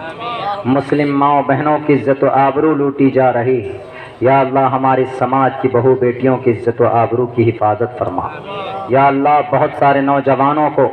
مسلم ماؤں بہنوں کی عزت و آبرو لوٹی جا رہی ہے، یا اللہ ہماری سماج کی بہو بیٹیوں کی عزت و آبرو کی حفاظت فرما۔ یا اللہ بہت سارے نوجوانوں کو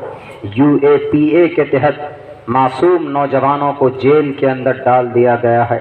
UAPA کے تحت معصوم نوجوانوں کو جیل کے اندر ڈال دیا گیا ہے،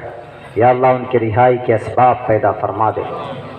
یا اللہ ان کی رہائی کے اسباب پیدا فرما دے۔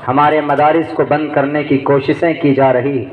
ہمارے مدارس کو بند کرنے کی کوششیں کی جا رہی،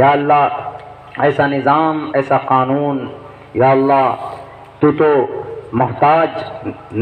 یا اللہ ایسا نظام، ایسا قانون، یا اللہ تو محتاج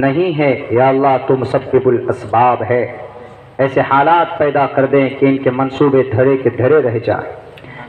نہیں ہے، یا اللہ تو مسبب الاسباب ہے، ایسے حالات پیدا کر دیں کہ ان کے منصوبے دھرے کے دھرے رہ جائیں۔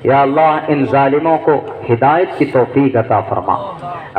یا اللہ ان ظالموں کو ہدایت کی توفیق عطا فرما،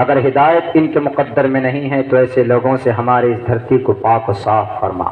اگر ہدایت ان کے مقدر میں نہیں ہے تو ایسے لوگوں سے ہماری اس دھرتی کو پاک و صاف فرما۔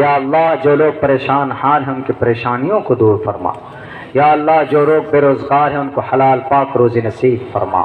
یا اللہ جو لوگ پریشان حال ہیں ان کی پریشانیوں کو دور فرما۔ یا اللہ جو لوگ بے روزگار ہیں ان کو حلال پاک روزی نصیب فرما۔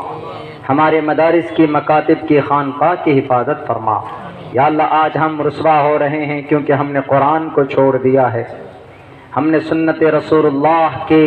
ہمارے مدارس کی، مکاتب کی، خانقاہ کی حفاظت فرما۔ یا اللہ آج ہم رسوا ہو رہے ہیں کیونکہ ہم نے قرآن کو چھوڑ دیا ہے، ہم نے سنت رسول اللہ کے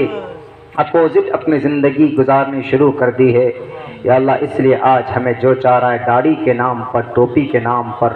اپوزٹ اپنی زندگی گزارنی شروع کر دی ہے۔ یا اللہ اس لیے آج ہمیں جو چاہ رہا ہے داڑھی کے نام پر، ٹوپی کے نام پر،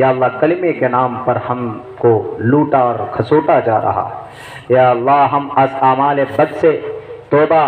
یا اللہ کلمے کے نام پر ہم کو لوٹا اور کھسوٹا جا رہا ہے۔ یا اللہ ہم از اعمال بد سے توبہ،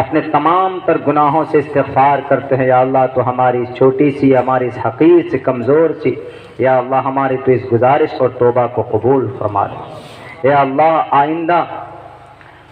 اپنے تمام تر گناہوں سے استغفار کرتے ہیں۔ یا اللہ تو ہماری چھوٹی سی، ہماری اس حقیر سے، کمزور سی، یا اللہ ہماری تو اس گزارش اور توبہ کو قبول فرما دے۔ یا اللہ آئندہ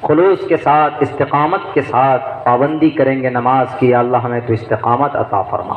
خلوص کے ساتھ، استقامت کے ساتھ پابندی کریں گے نماز کی، یا اللہ ہمیں تو استقامت عطا فرما۔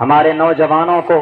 ہمارے نوجوانوں کو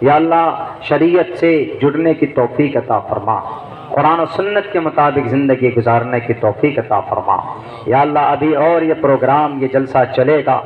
یا اللہ شریعت سے جڑنے کی توفیق عطا فرما، قرآن و سنت کے مطابق زندگی گزارنے کی توفیق عطا فرما۔ یا اللہ ابھی اور یہ پروگرام یہ جلسہ چلے گا،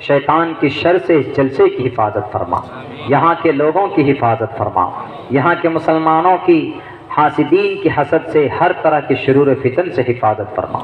شیطان کی شر سے اس جلسے کی حفاظت فرما، یہاں کے لوگوں کی حفاظت فرما، یہاں کے مسلمانوں کی حاسدین کی حسد سے ہر طرح کی شرور فتن سے حفاظت فرما۔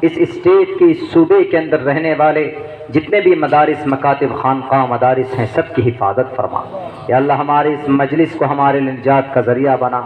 اس اسٹیٹ کی اس صوبے کے اندر رہنے والے جتنے بھی مدارس مکاتب خانقاہ مدارس ہیں سب کی حفاظت فرما۔ یا اللہ ہماری اس مجلس کو ہمارے نجات کا ذریعہ بنا،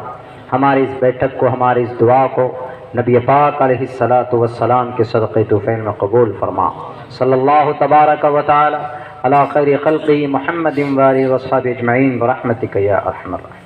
ہماری اس بیٹھک کو ہماری اس دعا کو نبی پاک علیہ الصلاۃ والسلام کے صدقے طوفین میں قبول فرما۔ صلی اللہ تبارک و تعالی علی خیر خلقہ محمد و آلہ و صحبہ اجمعین برحمتک یا ارحم الراحمین۔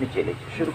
نیچے شروع